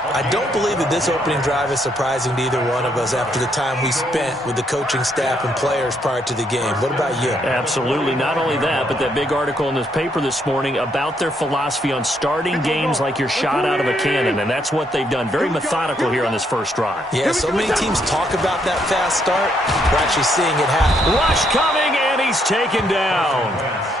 I don't believe that this opening drive is surprising to either one of us after the time we spent with the coaching staff and players prior to the game. What about you? Absolutely. Not only that, but that big article in this paper this morning about their philosophy on starting games like you're shot out of a cannon, and that's what they've done. Very methodical here on this first drive. Yeah, so many teams talk about that fast start. We're actually seeing it happen. Rush coming, and he's taken down.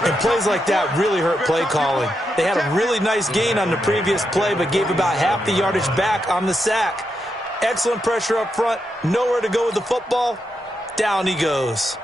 And plays like that really hurt play calling. They had a really nice gain on the previous play, but gave about half the yardage back on the sack. Excellent pressure up front. Nowhere to go with the football. Down he goes.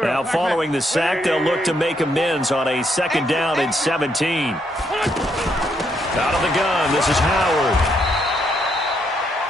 Now following the sack, they'll look to make amends on a 2nd down and 17. Out of the gun, this is Howard.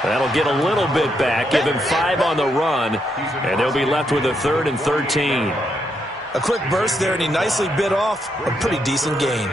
That'll get a little bit back, give him 5 on the run, and they'll be left with a 3rd and 13. A quick burst there, and he nicely bit off a pretty decent gain.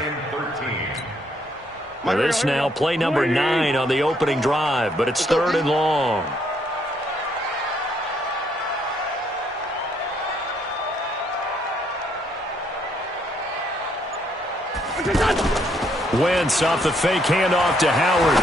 This now play number 9 on the opening drive, but it's 3rd and long. Wentz off the fake handoff to Howard.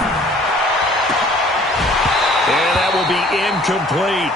And that will be incomplete.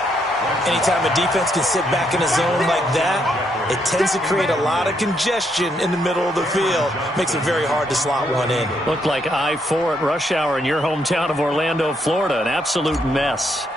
Anytime a defense can sit back in a zone like that, it tends to create a lot of congestion in the middle of the field. Makes it very hard to slot one in. Looked like I-4 at rush hour in your hometown of Orlando, Florida. An absolute mess.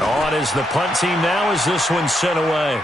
On is the punt team now as this one's sent away.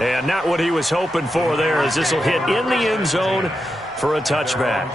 And not what he was hoping for there, as this will hit in the end zone for a touchback.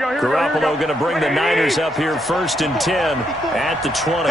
Garoppolo going to bring the Niners up here 1st and 10 at the 20.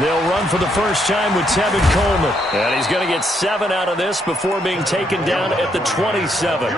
They'll run for the first time with Tevin Coleman. And he's going to get 7 out of this before being taken down at the 27.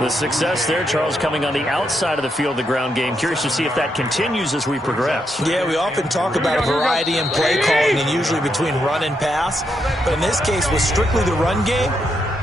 The success there, Charles, coming on the outside of the field, the ground game. Curious to see if that continues as we progress. Yeah, we often talk about a variety in play calling and usually between run and pass. But in this case, with strictly the run game,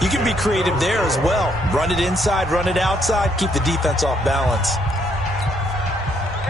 you can be creative there as well. Run it inside, run it outside, keep the defense off balance.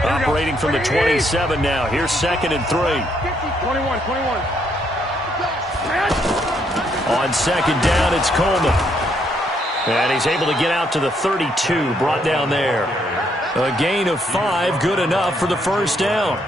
Operating from the 27 now. Here's 2nd and 3. 21. On 2nd down, it's Coleman. And he's able to get out to the 32, brought down there. A gain of 5, good enough for the first down.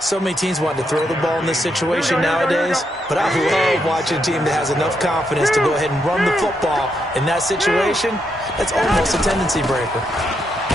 So many teams want to throw the ball in this situation nowadays, but I love watching a team that has enough confidence to go ahead and run the football in that situation. That's almost a tendency breaker.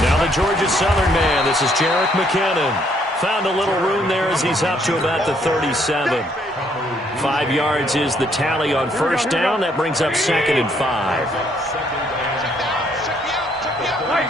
Now the Georgia Southern man, this is Jerick McKinnon. Found a little room there as he's up to about the 37. 5 yards is the tally on first down. That brings up 2nd and 5. Wait.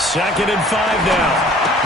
2nd and 5 now.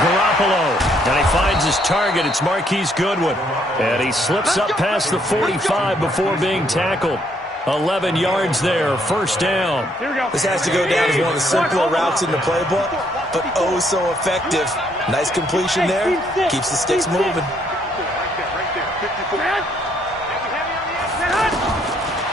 Garoppolo. And he finds his target. It's Marquise Goodwin. And he slips up past the 45 before being tackled. 11 yards there, first down. This has to go down as one of the simpler routes in the playbook, but oh so effective. Nice completion there. Keeps the sticks moving.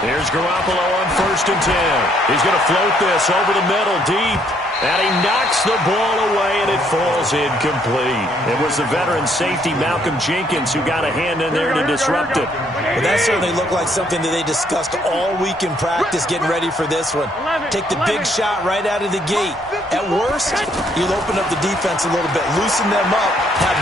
Here's Garoppolo on 1st and 10. He's going to float this over the middle, deep. And he knocks the ball away, and it falls incomplete. It was the veteran safety, Malcolm Jenkins, who got a hand in there to disrupt it. Well, that certainly looked like something that they discussed all week in practice, getting ready for this one. Take the big shot right out of the gate. At worst, you'll open up the defense a little bit, loosen them up, have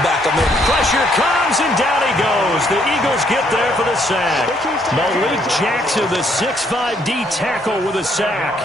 back them in. Pressure comes, and down he goes. The Eagles get there for the sack. Malik Jackson, the 6'5" D tackle with a sack.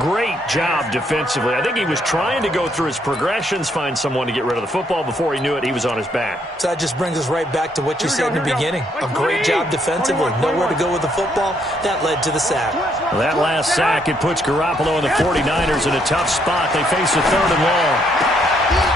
Great job defensively. I think he was trying to go through his progressions, find someone to get rid of the football. Before he knew it, he was on his back. So that just brings us right back to what you said in the beginning. A great job defensively. Nowhere to go with the football. That led to the sack. Well, that last sack, it puts Garoppolo and the 49ers in a tough spot. They face a 3rd and long.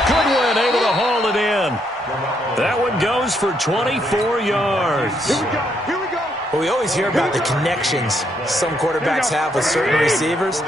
Goodwin able to haul it in. That one goes for 24 yards. Here we go. Well, we always hear about the connections some quarterbacks have with certain receivers.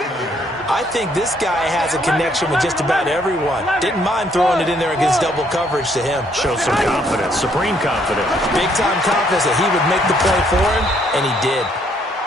I think this guy has a connection with just about everyone. Didn't mind throwing it in there against double coverage to him. Shows some confidence, supreme confidence. Big-time confidence that he would make the play for him, and he did.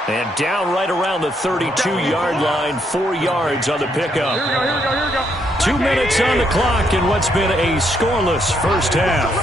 And down right around the 32-yard line, 4 yards on the pickup. Here we go. 2 minutes on the clock in what's been a scoreless first half.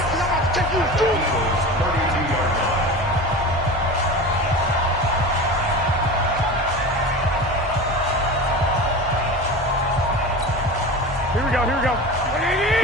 Here we go.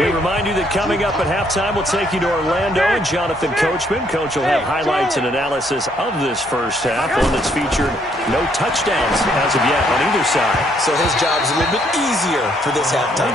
We remind you that coming up at halftime, we'll take you to Orlando and Jonathan Coachman. Coach will have highlights and analysis of this first half, one that's featured no touchdowns as of yet on either side. So his job's a little bit easier for this halftime.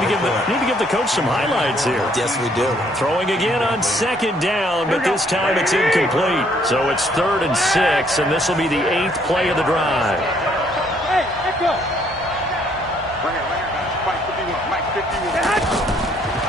Need to give the coach some highlights here. Yes, we do. Throwing again on 2nd down, but this time it's incomplete. So it's 3rd and 6, and this will be the 8th play of the drive. Hey, let's go.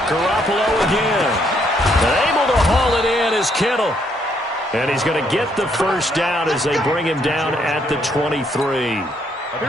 Garoppolo again. And able to haul it in is Kittle. And he's going to get the first down as they bring him down at the 23.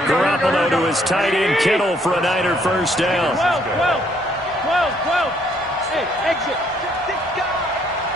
Garoppolo to his tight end Kittle for a Niner first down. 12. Hey, exit.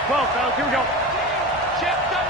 12, fellas, here we go. Check 13.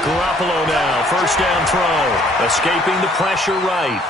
Garoppolo now, first down throw. Escaping the pressure right.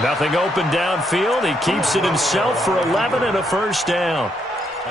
Nothing open downfield. He keeps it himself for 11 and a first down.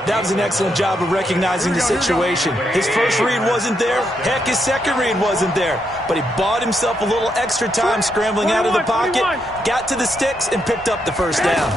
That was an excellent job of recognizing the situation. His first read wasn't there. Heck, his second read wasn't there. But he bought himself a little extra time scrambling out of the pocket, got to the sticks, and picked up the first down.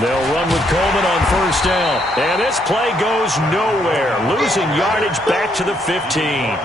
They'll run with Coleman on first down. And this play goes nowhere. Losing yardage back to the 15.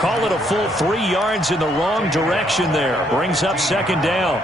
Call it a full 3 yards in the wrong direction there. Brings up 2nd down.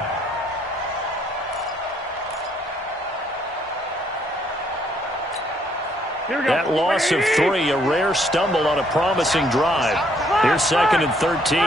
That loss of 3, a rare stumble on a promising drive. Here's 2nd and 13.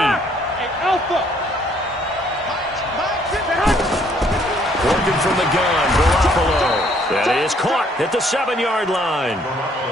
Working from the gun, Garoppolo. That is caught at the 7-yard line.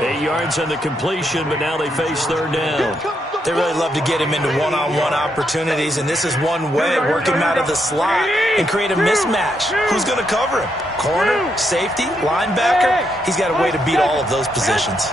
8 yards on the completion, but now they face 3rd down. They really love to get him into one-on-one opportunities, and this is one way, work him out of the slot and create a mismatch. Who's going to cover him? Corner, safety, linebacker? He's got a way to beat all of those positions.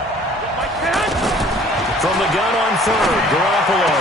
From the gun on 3rd, Garoppolo.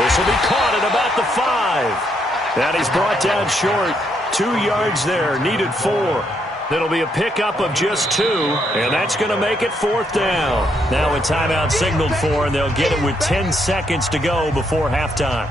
This will be caught at about the 5. And he's brought down short. 2 yards there, needed 4. It'll be a pickup of just 2, and that's going to make it 4th down. Now a timeout signaled for, and they'll get it with 10 seconds to go before halftime.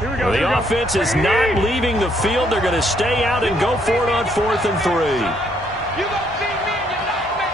The offense is not leaving the field. They're going to stay out and go for it on 4th and 3. You gonna see me and you like me.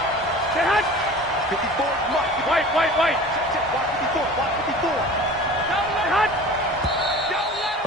Say hot. 54, white. Watch 54.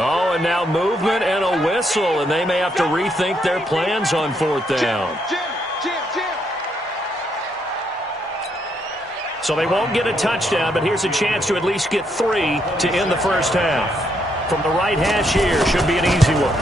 Oh, and now movement and a whistle, and they may have to rethink their plans on 4th down. So they won't get a touchdown, but here's a chance to at least get 3 to end the first half. From the right hash here, should be an easy one.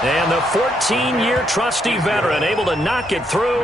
And the 14-year trusty veteran able to knock it through.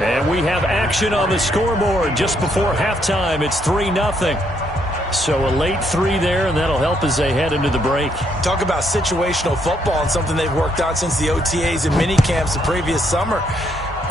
And we have action on the scoreboard just before halftime. It's 3-0. So a late 3 there, and that'll help as they head into the break. Talk about situational football and something they've worked on since the OTAs and mini camps the previous summer.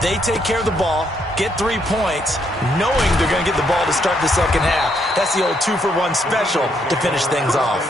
They take care of the ball, get 3 points, knowing they're going to get the ball to start the second half. That's the old 2-for-1 special to finish things off.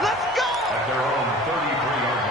Let's go! At their own 33-yard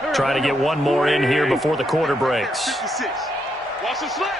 line. Trying to get one more in here before the quarter breaks. 56. Watch the slant.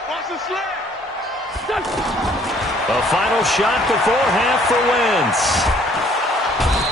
A final shot before half for Wentz.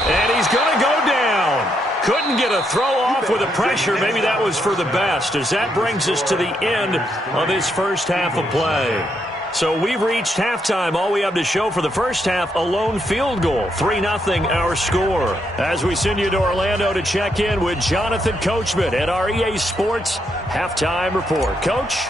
And he's going to go down. Couldn't get a throw off with the pressure. Maybe that was for the best, as that brings us to the end of this first half of play. So we've reached halftime. All we have to show for the first half, a lone field goal. 3-0 our score. As we send you to Orlando to check in with Jonathan Coachman at our EA Sports Halftime Report. Coach?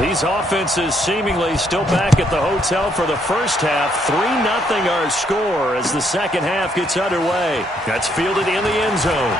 These offenses seemingly still back at the hotel for the first half. 3-0 our score as the second half gets underway. That's fielded in the end zone.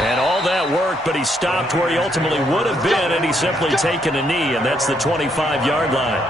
And all that worked, but he stopped where he ultimately would have been, and he's simply taken a knee, and that's the 25-yard line.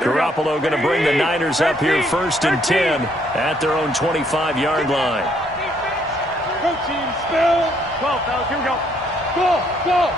Garoppolo going to bring the Niners up here 1st and 10 at their own 25-yard line. Go team, spill. 12, fellas, here we go. Go.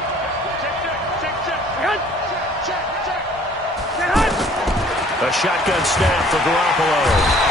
A shotgun snap for Garoppolo.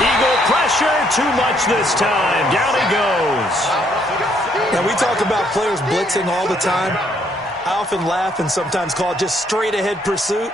Eagle pressure, too much this time. Down he goes. Now, we talk about players blitzing all the time. I often laugh and sometimes call it just straight-ahead pursuit.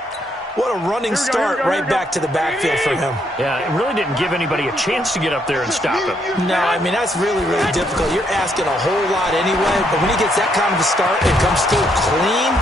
What a running start right back to the backfield for him. Yeah, it really didn't give anybody a chance to get up there and stop him. No, I mean, that's really, really difficult. You're asking a whole lot anyway, but when he gets that kind of a start and comes through clean,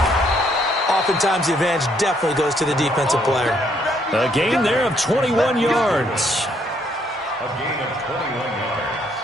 oftentimes the advantage definitely goes to the defensive player. A gain there of 21 yards. A gain of 21 yards.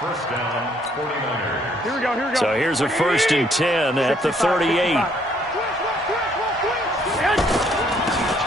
First down, 49ers. Here we go. So here's a 1st and 10 at the 38.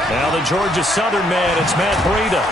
Now the Georgia Southern man, it's Matt Breida.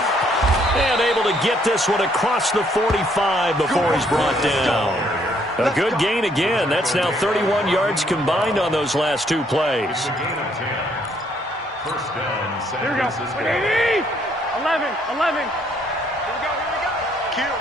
And able to get this one across the 45 before he's brought down. A good gain again. That's now 31 yards combined on those last 2 plays. It's a gain of 10. First down, San Here we go. Francisco. 11. Here we go. Kill.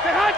Stay hot.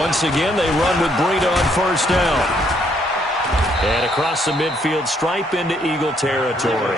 Once again, they run with Breida on 1st down. And across the midfield stripe into Eagle territory.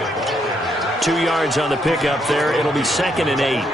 2 yards on the pickup there. It'll be 2nd and 8.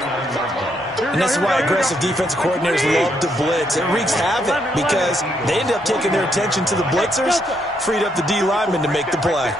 And this is why aggressive defensive coordinators love to blitz. It wreaks havoc because they end up taking their attention to the blitzers, freed up the D lineman to make the play.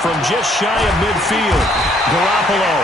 From just shy of midfield, Garoppolo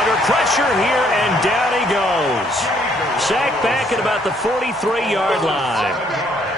under pressure here, and down he goes. Sacked back at about the 43-yard line.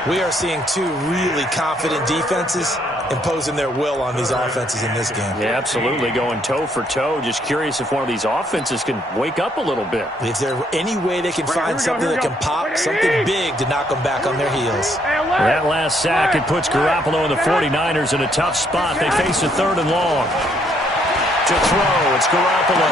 We are seeing two really confident defenses imposing their will on these offenses in this game. Yeah, absolutely, going toe for toe. Just curious if one of these offenses can wake up a little bit. Is there any way they can find something that can pop, something big to knock them back on their heels? That last sack, it puts Garoppolo and the 49ers in a tough spot. They face a 3rd and long. To throw, it's Garoppolo.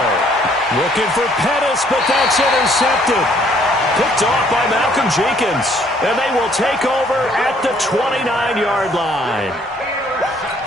Looking for Pettis, but that's intercepted. Picked off by Malcolm Jenkins. And they will take over at the 29-yard line.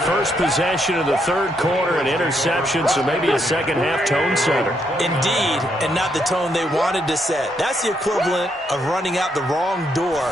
First possession of the 3rd quarter, an interception, so maybe a second-half tone setter. Indeed, and not the tone they wanted to set. That's the equivalent of running out the wrong door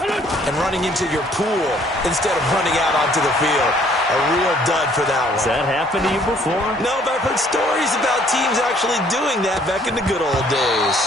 and running into your pool instead of running out onto the field. A real dud for that one. Has that happened to you before? No, but I've heard stories about teams actually doing that back in the good old days.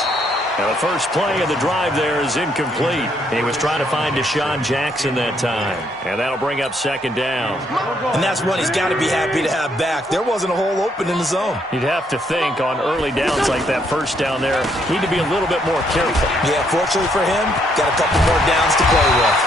Now, the first play of the drive there is incomplete. He was trying to find Deshaun Jackson that time. And that'll bring up 2nd down. And that's one he's got to be happy to have back. There wasn't a hole open in the zone. You'd have to think on early downs like that first down there, need to be a little bit more careful. Yeah, fortunately for him, got a couple more downs to play with.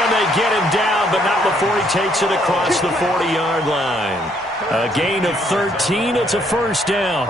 And they get him down, but not before he takes it across the 40-yard line. A gain of 13. It's a 1st down.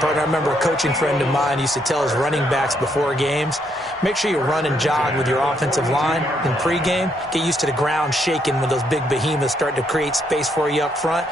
Partner, I remember a coaching friend of mine used to tell his running backs before games, make sure you run and jog with your offensive line in pregame. Get used to the ground shaking when those big behemoths start to create space for you up front.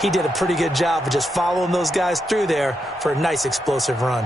He did a pretty good job of just following those guys through there for a nice explosive run.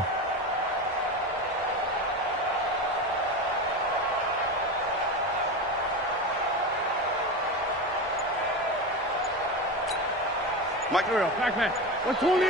Mike Muriel, Pac-Man, 120!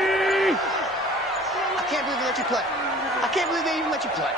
I can't believe they let you play. I can't believe they even let you play.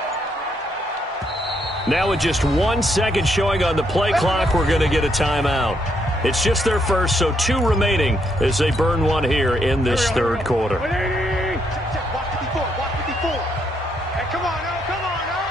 Now with just 1 second showing on the play clock, we're going to get a timeout. It's just their first, so 2 remaining as they burn one here in this 3rd quarter. Check, watch 54, watch 54. Hey, come on, no, come on, no.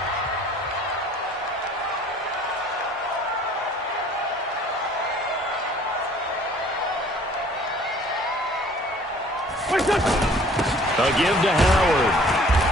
A give to Howard.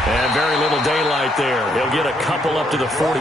And very little daylight there. He'll get a couple up to the 44.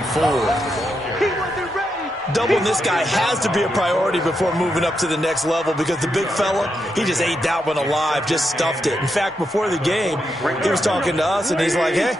Doubling this guy has to be a priority before moving up to the next level because the big fella, he just ate that one alive, just stuffed it. In fact, before the game, he was talking to us, and he's like, hey,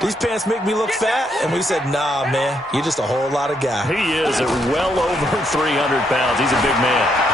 these pants make me look fat? And we said, nah, man, you're just a whole lot of guy. He is at well over 300 pounds. He's a big man.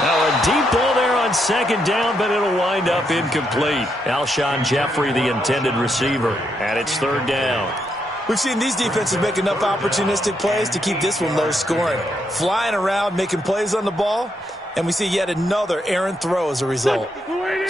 Now a deep ball there on 2nd down, but it'll wind up incomplete. Alshon Jeffrey, the intended receiver, and it's 3rd down. We've seen these defenses make enough opportunistic plays to keep this one low scoring. Flying around, making plays on the ball, and we see yet another errant throw as a result.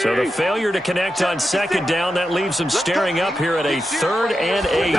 So the failure to connect on 2nd down, that leaves him staring up here at a 3rd and 8.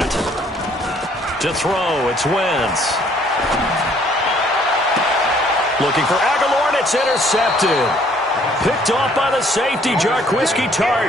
To throw, it's Wentz. Looking for Aguilar, and it's intercepted. Picked off by the safety, Jarquiski Tart.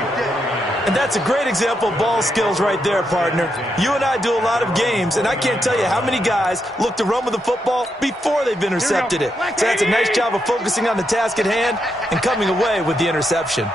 And that's a great example of ball skills right there, partner. You and I do a lot of games, and I can't tell you how many guys look to run with the football before they've intercepted it. So that's a nice job of focusing on the task at hand and coming away with the interception.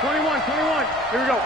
21, here we go.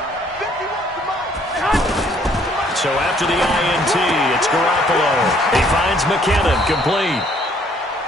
So after the INT, it's Garoppolo. He finds McKinnon, complete.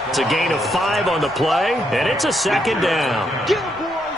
It's a gain of 5 on the play, and it's a 2nd down.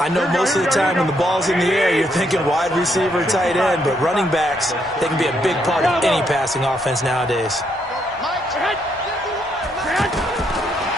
I know most of the time when the ball's in the air, you're thinking wide receiver, tight end, but running backs, they can be a big part of any passing offense nowadays.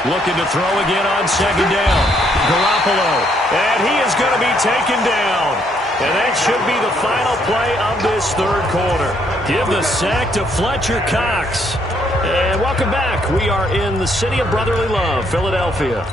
Looking to throw again on 2nd down. Garoppolo, and he is going to be taken down. And that should be the final play of this 3rd quarter. Give the sack to Fletcher Cox. And welcome back. We are in the city of brotherly love, Philadelphia.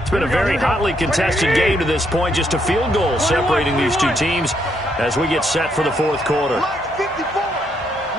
It's been a very hotly contested game to this point. Just a field goal separating these two teams as we get set for the 4th quarter. Mike 54.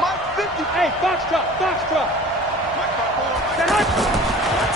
Mike 50. Hey, Foxtrot.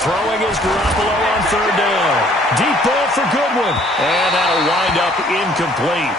throwing is Garoppolo on third down. Deep ball for Goodwin. And that'll wind up incomplete.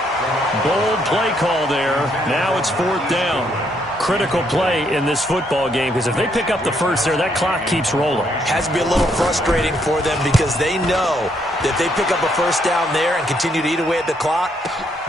Bold play call there. Now it's fourth down. Critical play in this football game because if they pick up the first there, that clock keeps rolling. Has to be a little frustrating for them because they know that if they pick up a first down there and continue to eat away at the clock,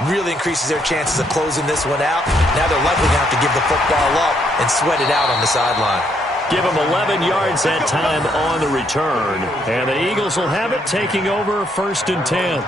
really increases their chances of closing this one out. Now they're likely going to have to give the football up and sweat it out on the sideline. Give them 11 yards that time on the return. And the Eagles will have it taking over 1st and 10.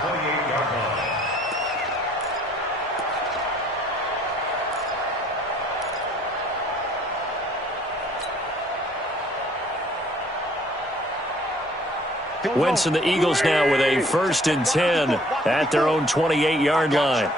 Wentz and the Eagles now with a 1st and 10 at their own 28-yard line.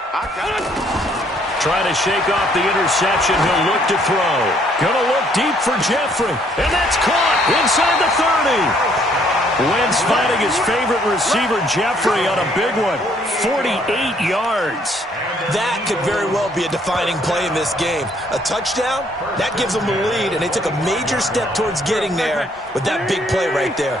Trying to shake off the interception. He'll look to throw. Gonna look deep for Jeffrey. And that's caught inside the 30. Wentz finding his favorite receiver, Jeffrey, on a big one. 48 yards. That could very well be a defining play in this game. A touchdown, that gives them the lead, and they took a major step towards getting there with that big play right there.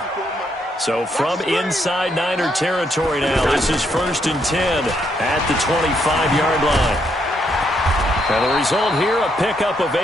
So from inside Niner territory now, this is 1st and 10 at the 25-yard line. And the result here, a pickup of 8.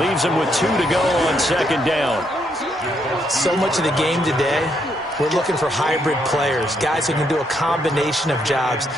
Leaves them with 2 to go on 2nd down. So much of the game today, we're looking for hybrid players, guys who can do a combination of jobs.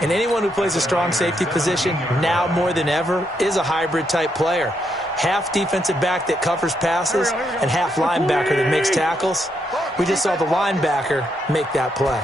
And anyone who plays a strong safety position, now more than ever, is a hybrid-type player. Half defensive back that covers passes and half linebacker that makes tackles. We just saw the linebacker make that play.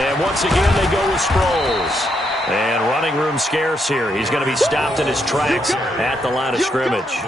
And once again, they go with Sproles. And running room scarce here. He's going to be stopped in his tracks at the line of scrimmage.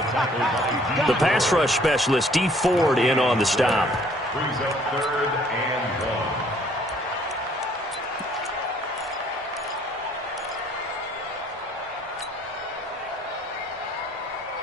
The pass rush specialist, D. Ford, in on the stop. Brings up 3rd and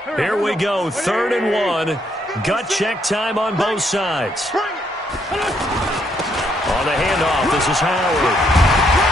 1. Here we go, 3rd and 1. Gut check time on both sides. On the handoff, this is Howard.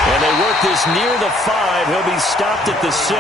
And they work this near the 5. He'll be stopped at the 6.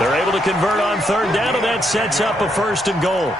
They're able to convert on 3rd down, and that sets up a 1st and goal.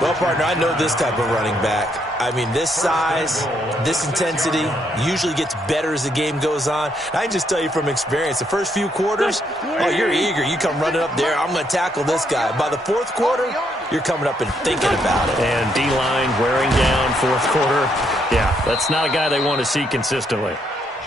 Well, partner, I know this type of running back. I mean, this size, this intensity usually gets better as the game goes on. I can just tell you from experience, the first few quarters, oh, you're eager. You come running up there, I'm going to tackle this guy. By the 4th quarter, you're coming up and thinking about it. And D-line wearing down 4th quarter. Yeah, that's not a guy they want to see consistently.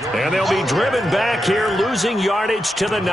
And they'll be driven back here, losing yardage to the 9.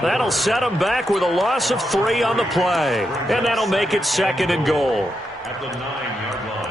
That'll set them back with a loss of 3 on the play. And that'll make it 2nd and goal. At the 9-yard line.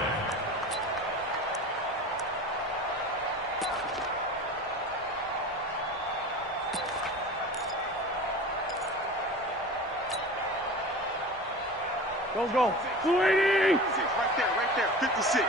Go. 280. Right there. 56.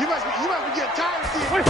You must be getting tired of seeing it.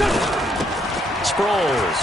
Sproles.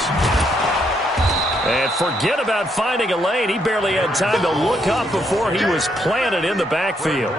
And forget about finding a lane. He barely had time to look up before he was planted in the backfield.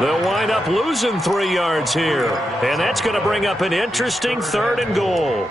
They'll wind up losing 3 yards here. And that's going to bring up an interesting 3rd and goal.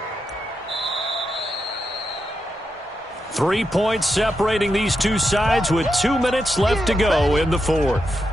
3 points separating these two sides with 2 minutes left to go in the 4th.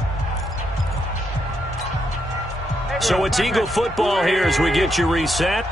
So it's Eagle football here as we get you reset.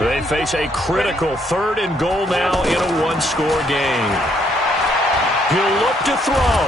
They face a critical 3rd and goal now in a 1-score game. He'll look to throw.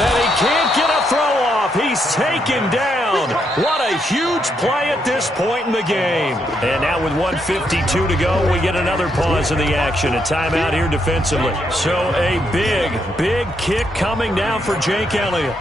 And he can't get a throw off. He's taken down. What a huge play at this point in the game. And now with 1:52 to go, we get another pause in the action. A timeout here defensively. So a big kick coming now for Jake Elliott.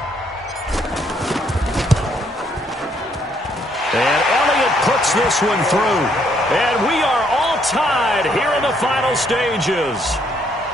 And Elliott puts this one through. And we are all tied here in the final stages.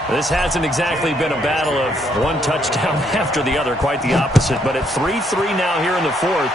This hasn't exactly been a battle of one touchdown after the other, quite the opposite. But at 3-3 now here in the 4th,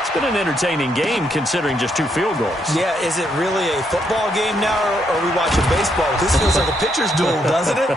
it's been an entertaining game considering just 2 field goals. Yeah, is it really a football game now, or are we watching baseball? This feels like a pitcher's duel, doesn't it?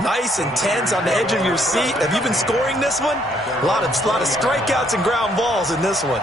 Nice and tense on the edge of your seat. Have you been scoring this one? A lot of strikeouts and ground balls in this one.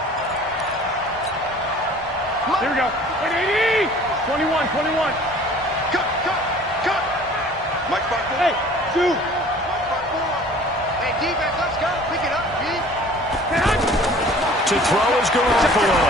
Here we go. 180. 21. Cut. Mike Barker. Hey, 2. Mike Barker. Hey, defense, let's go. Pick it up, To throw is Garoppolo.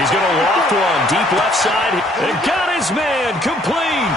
He's going to loft one deep left side. And got his man complete.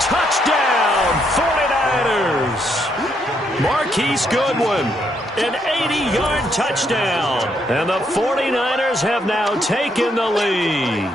Touchdown, 49ers. Marquise Goodwin, an 80-yard touchdown. And the 49ers have now taken the lead.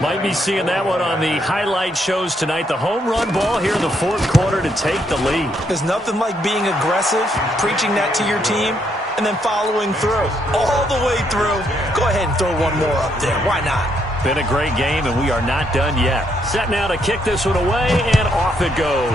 Might be seeing that one on the highlight shows tonight. The home run ball here in the fourth quarter to take the lead. There's nothing like being aggressive, preaching that to your team, and then following through. All the way through. Go ahead and throw one more up there. Why not? Been a great game, and we are not done yet. Set now to kick this one away, and off it goes.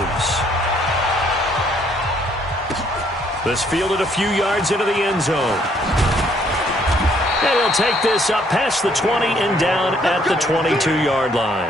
This fielded a few yards into the end zone. And he'll take this up past the 20 and down at the 22-yard line.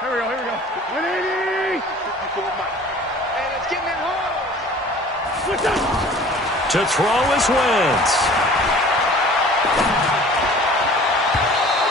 Here we go, here we go. 180! And it's getting in home. To throw is Wentz.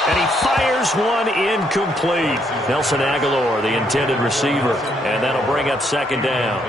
And he fires one incomplete. Nelson Aguilar, the intended receiver. And that'll bring up second down.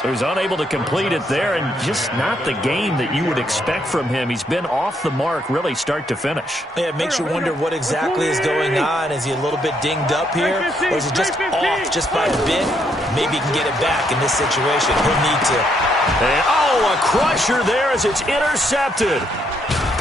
So he's unable to complete it there, and just not the game that you would expect from him. He's been off the mark really start to finish. Yeah, it makes you wonder what exactly is going on. Is he a little bit dinged up here, or is he just off just by a bit? Maybe he can get it back in this situation. He'll need to. And, oh, a crusher there as it's intercepted.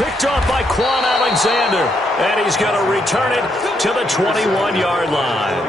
Picked off by Quan Alexander, and he's going to return it to the 21-yard line.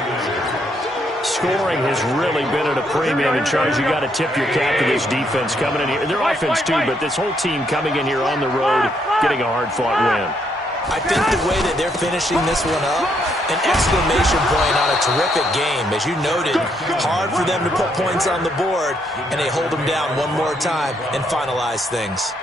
Scoring has really been at a premium, and Charles, you got to tip your cap to this defense coming in here. Their offense too, but this whole team coming in here on the road, getting a hard-fought win. I think the way that they're finishing this one up, an exclamation point on a terrific game. As you noted, hard for them to put points on the board, and they hold them down one more time and finalize things.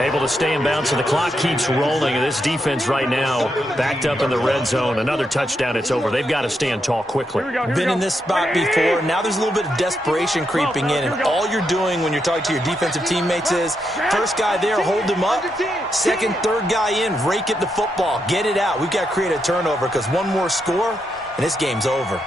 Able to stay in bounds, and the clock keeps rolling, and this defense right now backed up in the red zone. Another touchdown, it's over. They've got to stand tall quickly. Been in this spot before. Now there's a little bit of desperation creeping in, and all you're doing when you're talking to your defensive teammates is, first guy there, hold him up. Second, third guy in, rake it the football. Get it out. We've got to create a turnover because one more score, and this game's over.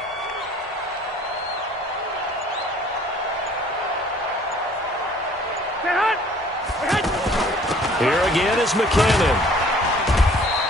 Here again is McKinnon.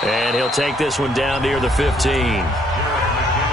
And he'll take this one down near the 15.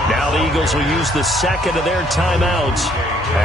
Now the Eagles will use the second of their timeouts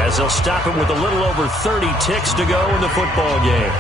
as they'll stop it with a little over 30 ticks to go in the football game.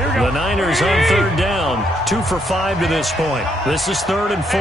The Niners on third down, 2 for 5 to this point. This is 3rd and 4.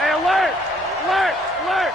Hey, alert! Alert! Alert!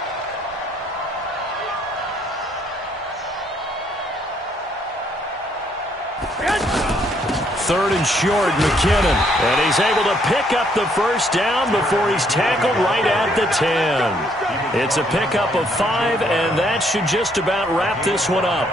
Third and short, McKinnon. And he's able to pick up the first down before he's tackled right at the 10. It's a pickup of 5, and that should just about wrap this one up.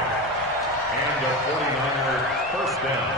And a 49er first down.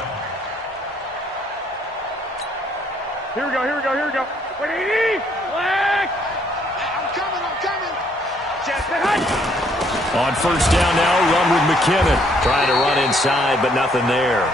Here we go, here we go, here we go. 180! Flag! I'm coming, I'm coming. On first down now, run with McKinnon. Trying to run inside, but nothing there.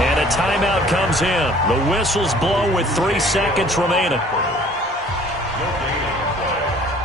And a timeout comes in. The whistles blow with 3 seconds remaining. No gain on the play.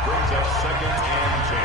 Brings up 2nd and 10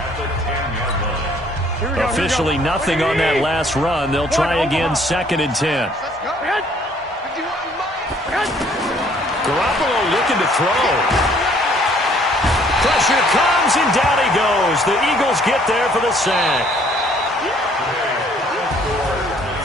at the 10-yard line. Officially nothing on that last run. They'll try again 2nd and 10. Garoppolo looking to throw. Pressure comes, and down he goes. The Eagles get there for the sack.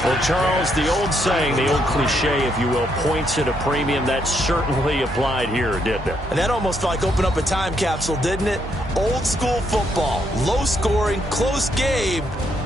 Well, Charles, the old saying, the old cliche, if you will, points at a premium, that certainly applied here, didn't it? And that almost like opened up a time capsule, didn't it? Old school football, low scoring, close game.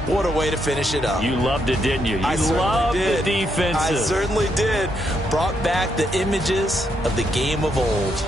What a way to finish it up. You loved it, didn't you? You loved the defenses. I certainly did. Brought back the images of the game of old.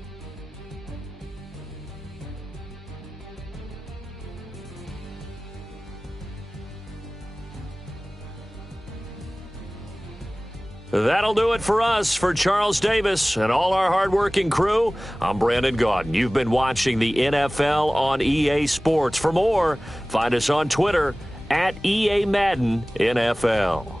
That'll do it for us. For Charles Davis and all our hardworking crew, I'm Brandon Gaudin. You've been watching the NFL on EA Sports. For more, find us on Twitter at EA Madden NFL.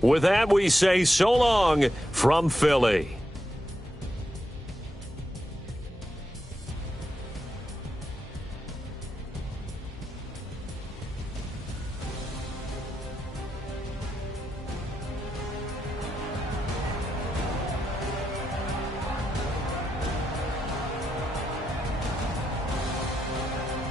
With that, we say so long from Philly.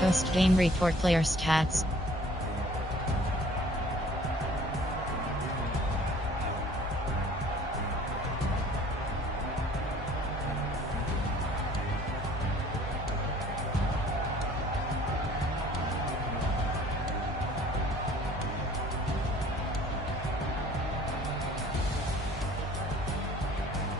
Post-game report player stats.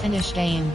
Finish game.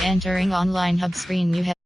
Entering online hub screen, you have